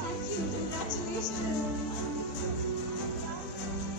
Thank you, congratulations.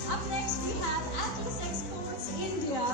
Up next we have Atlas Exports India,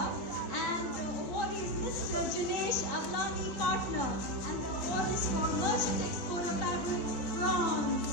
and the awardee is Mr. Jinesh Avlani Partner, and the award is for Merchant Exporter Fabrics Bronze.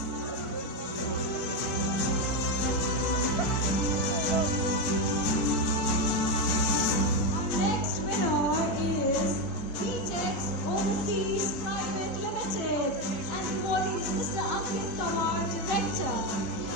Our next winner is BTEX Overseas Private Limited, and the awardee is Mr. Ankit Tawar, Director,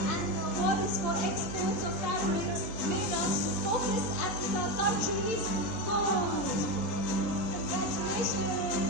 and the award is for exports of fabrics made of focus Africa countries gold. Congratulations!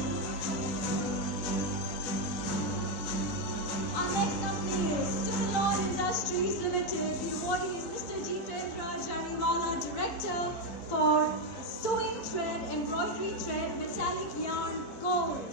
Our next company is Sunilon Industries Limited. The awardee is Mr. Jitendra Janiwala, Director for Sewing Thread, Embroidery Thread, Metallic Yarn Gold.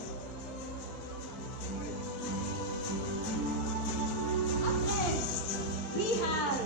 Up next, we have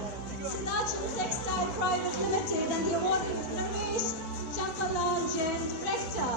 Sinachal Textile Private Limited, and the awardee is Naresh Chambalal Jain, Director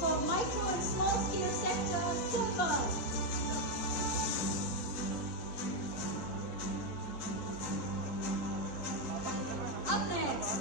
for Micro and Small Scale Sector Silver. Up next,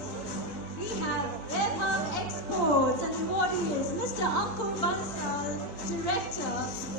we have Vaibhav Exports, and the awardee is Mr. Ankur Bansal, Director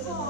for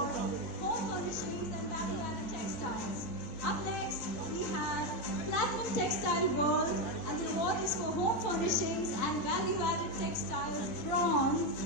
Home Furnishings and Value-Added Textiles. Up next, we have Platinum Textile World, and the award is for Home Furnishings and Value-Added Textiles Bronze.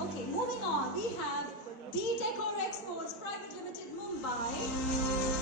Okay, moving on, we have D-Decor Exports Private Limited Mumbai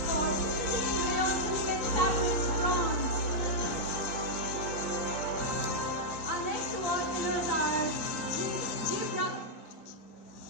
for Printing and Rayon Woven Fabrics Bronze. Our next award winners are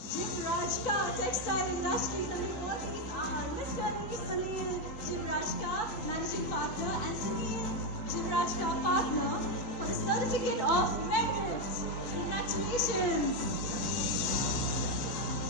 Jivrajka Textile Industries, and the awardees are Mr. Sunil Jivrajka, Managing Partner, and Sunil Jivrajka Partner for the Certificate of Merit. Congratulations!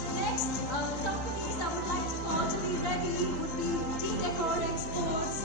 The next companies I would like to call to be ready would be D-Decor Exports,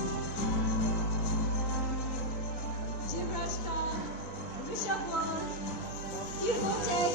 Jivrajka, Rishabh World, Hugotex,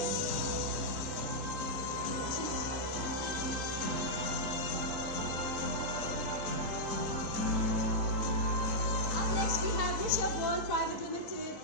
Up next we have Rishabh World Private Limited.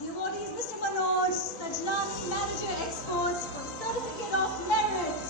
The awardee is Mr. Manoj Sajlani, Manager Exports for Certificate of Merit.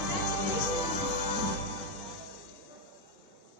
Congratulations.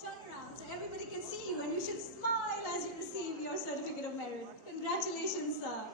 Turn around so everybody can see you, and you should smile as you receive your Certificate of Merit. Congratulations, sir.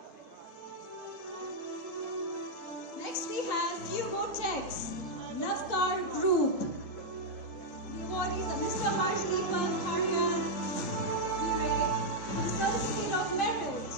Hometex, Navkar Group. The awardees are Mr. Harshdeepak Haryan Vivek, with the Certificate of Merit.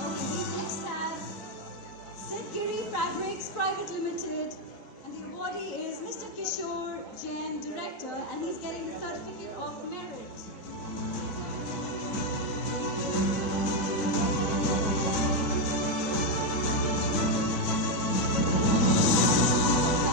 Okay, we next have Sidgiri Fabrics Private Limited, and the awardee is Mr. Kishore Jain, Director, and he's getting the Certificate of Merit.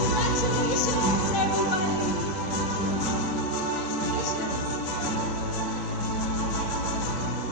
Congratulations, everybody! Congratulations!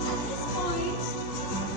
At this point,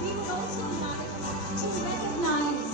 we would also like to recognize,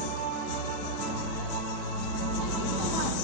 thank you so much.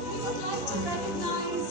We would like to recognize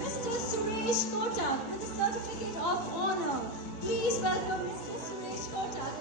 Mr. Suresh Kotak with the Certificate of Honor. Please welcome Mr. Suresh Kotak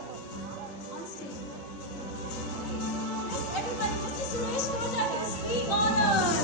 on stage. Yes, everybody, Mr. Suresh Kotak is being honored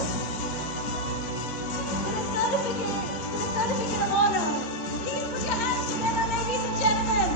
with a certificate of honor. Please put your hands together, ladies and gentlemen,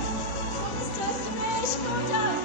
for Mr. Suresh Kotak.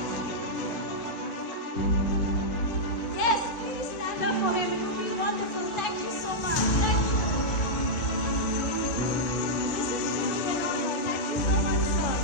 Yes, please stand up for him. It would be wonderful. Thank you so much. Thank you. This is truly an honor. Thank you so much, sir.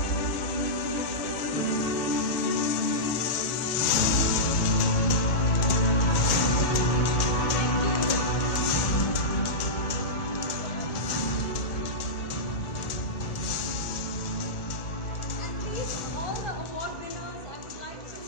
And please, all the award winners, I would like to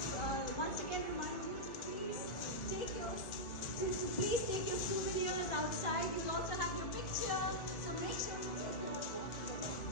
once again remind you to please take your souvenirs outside. You'll also have your picture, so make sure you take your.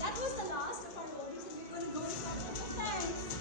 That was the last of our awards, and we're going to go to our vote of thanks.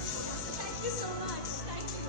So thank you so much. Thank you.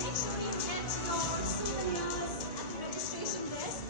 Make sure you get your souvenirs at the registration desk.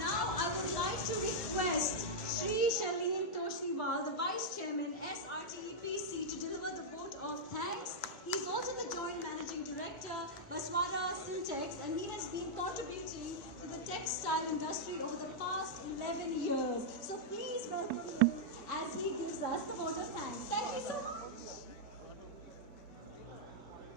Now I would like to request Shri Shalini Toshniwal, the Vice Chairman, SRTEPC, to deliver the vote of thanks. He's also the Joint Managing Director, Baswara Syntex, and he has been contributing to the textile industry over the past 11 years. So please welcome him as he gives us the vote of thanks. Thank you so much.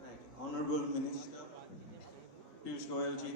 Right. Honorable Minister Piyush Goyal ji,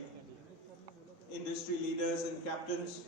industry leaders and captains,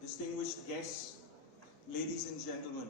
distinguished guests, ladies and gentlemen,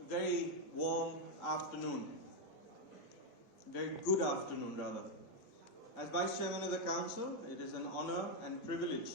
a very warm afternoon, very good afternoon rather. As Vice Chairman of the Council, it is an honor and privilege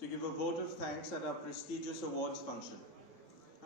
to give a vote of thanks at our prestigious awards function.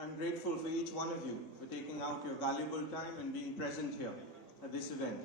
I'm grateful for each one of you for taking out your valuable time and being present here at this event.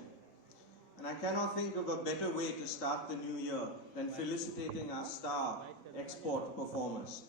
And I cannot think of a better way to start the new year than felicitating our star export performers.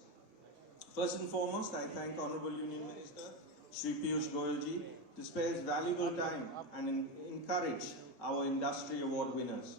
First and foremost, I thank Honorable Union Minister Shri Piyush Goyal ji to spare his valuable time and encourage our industry award winners.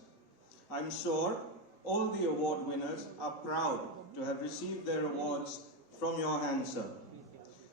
I'm sure all the award winners are proud to have received their awards from your hands, sir.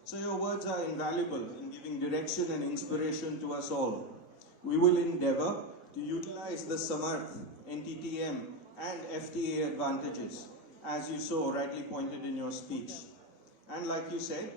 So your words are invaluable in giving direction and inspiration to us all. We will endeavor to utilize the Samarth, NTTM and FTA advantages, as you so rightly pointed in your speech. And like you said,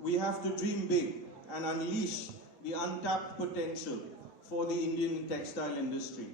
we have to dream big and unleash the untapped potential for the Indian textile industry.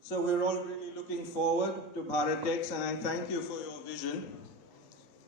So we're all really looking forward to Bharatex, and I thank you for your vision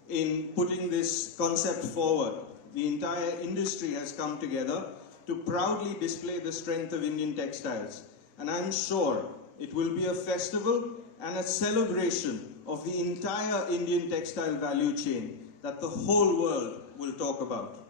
in putting this concept forward. The entire industry has come together to proudly display the strength of Indian textiles. And I'm sure it will be a festival and a celebration of the entire Indian textile value chain that the whole world will talk about.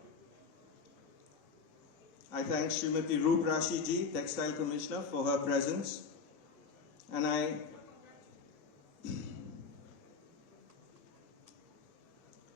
I thank Srimati Roop Rashi ji, Textile Commissioner, for her presence. And I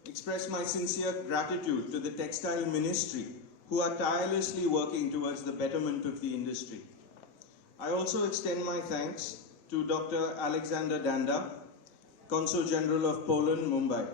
express my sincere gratitude to the Textile Ministry, who are tirelessly working towards the betterment of the industry. I also extend my thanks to Dr. Alexander Danda, Consul General of Poland, Mumbai.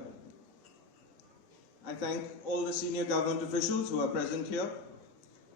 I thank all the senior government officials who are present here.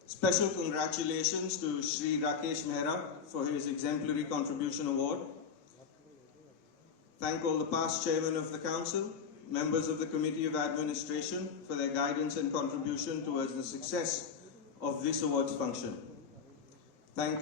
Special congratulations to Shri Rakesh Mehra for his Exemplary Contribution Award. Thank all the past chairmen of the council, members of the Committee of Administration for their guidance and contribution towards the success of this awards function. Thank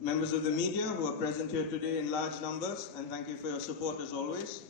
members of the media who are present here today in large numbers, and thank you for your support as always.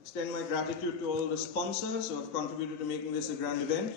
Extend my gratitude to all the sponsors who have contributed to making this a grand event.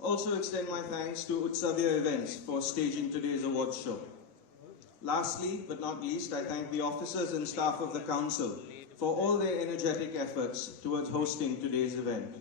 Also extend my thanks to Utsavya Events for staging today's awards show. Lastly, but not least, I thank the officers and staff of the council for all their energetic efforts towards hosting today's event.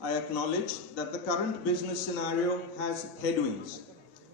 I acknowledge that the current business scenario has headwinds.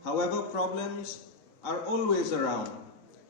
However, problems are always around.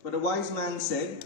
But a wise man said,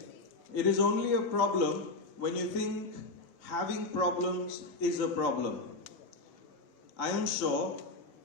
it is only a problem when you think having problems is a problem. I am sure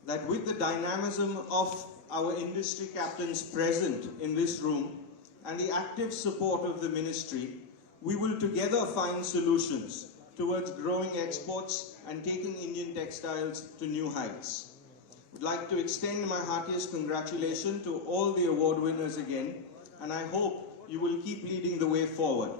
that with the dynamism of our industry captains present in this room and the active support of the ministry, we will together find solutions towards growing exports and taking Indian textiles to new heights. I would like to extend my heartiest congratulations to all the award winners again, and I hope you will keep leading the way forward.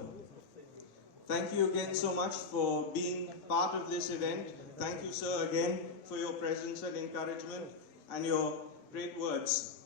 Thank you again so much for being part of this event. Thank you, sir, again for your presence and encouragement and your great words.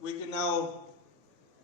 We can now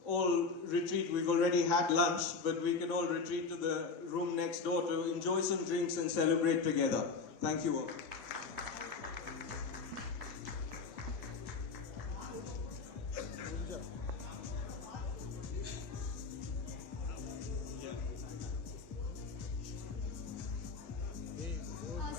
all retreat. We've already had lunch, but we can all retreat to the room next door to enjoy some drinks and celebrate together. Thank you all.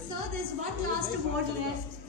Sir, there's one last award left.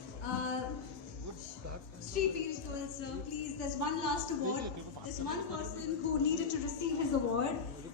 Shri Piyush Goyal, sir, please, there's one last award. There's one person who needed to receive his award,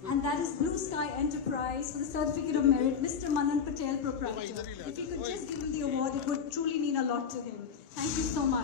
and that is Blue Sky Enterprise for the Certificate of Merit, Mr. Manan Patel, Proprietor. If you could just give him the award, it would truly mean a lot to him. Thank you so much.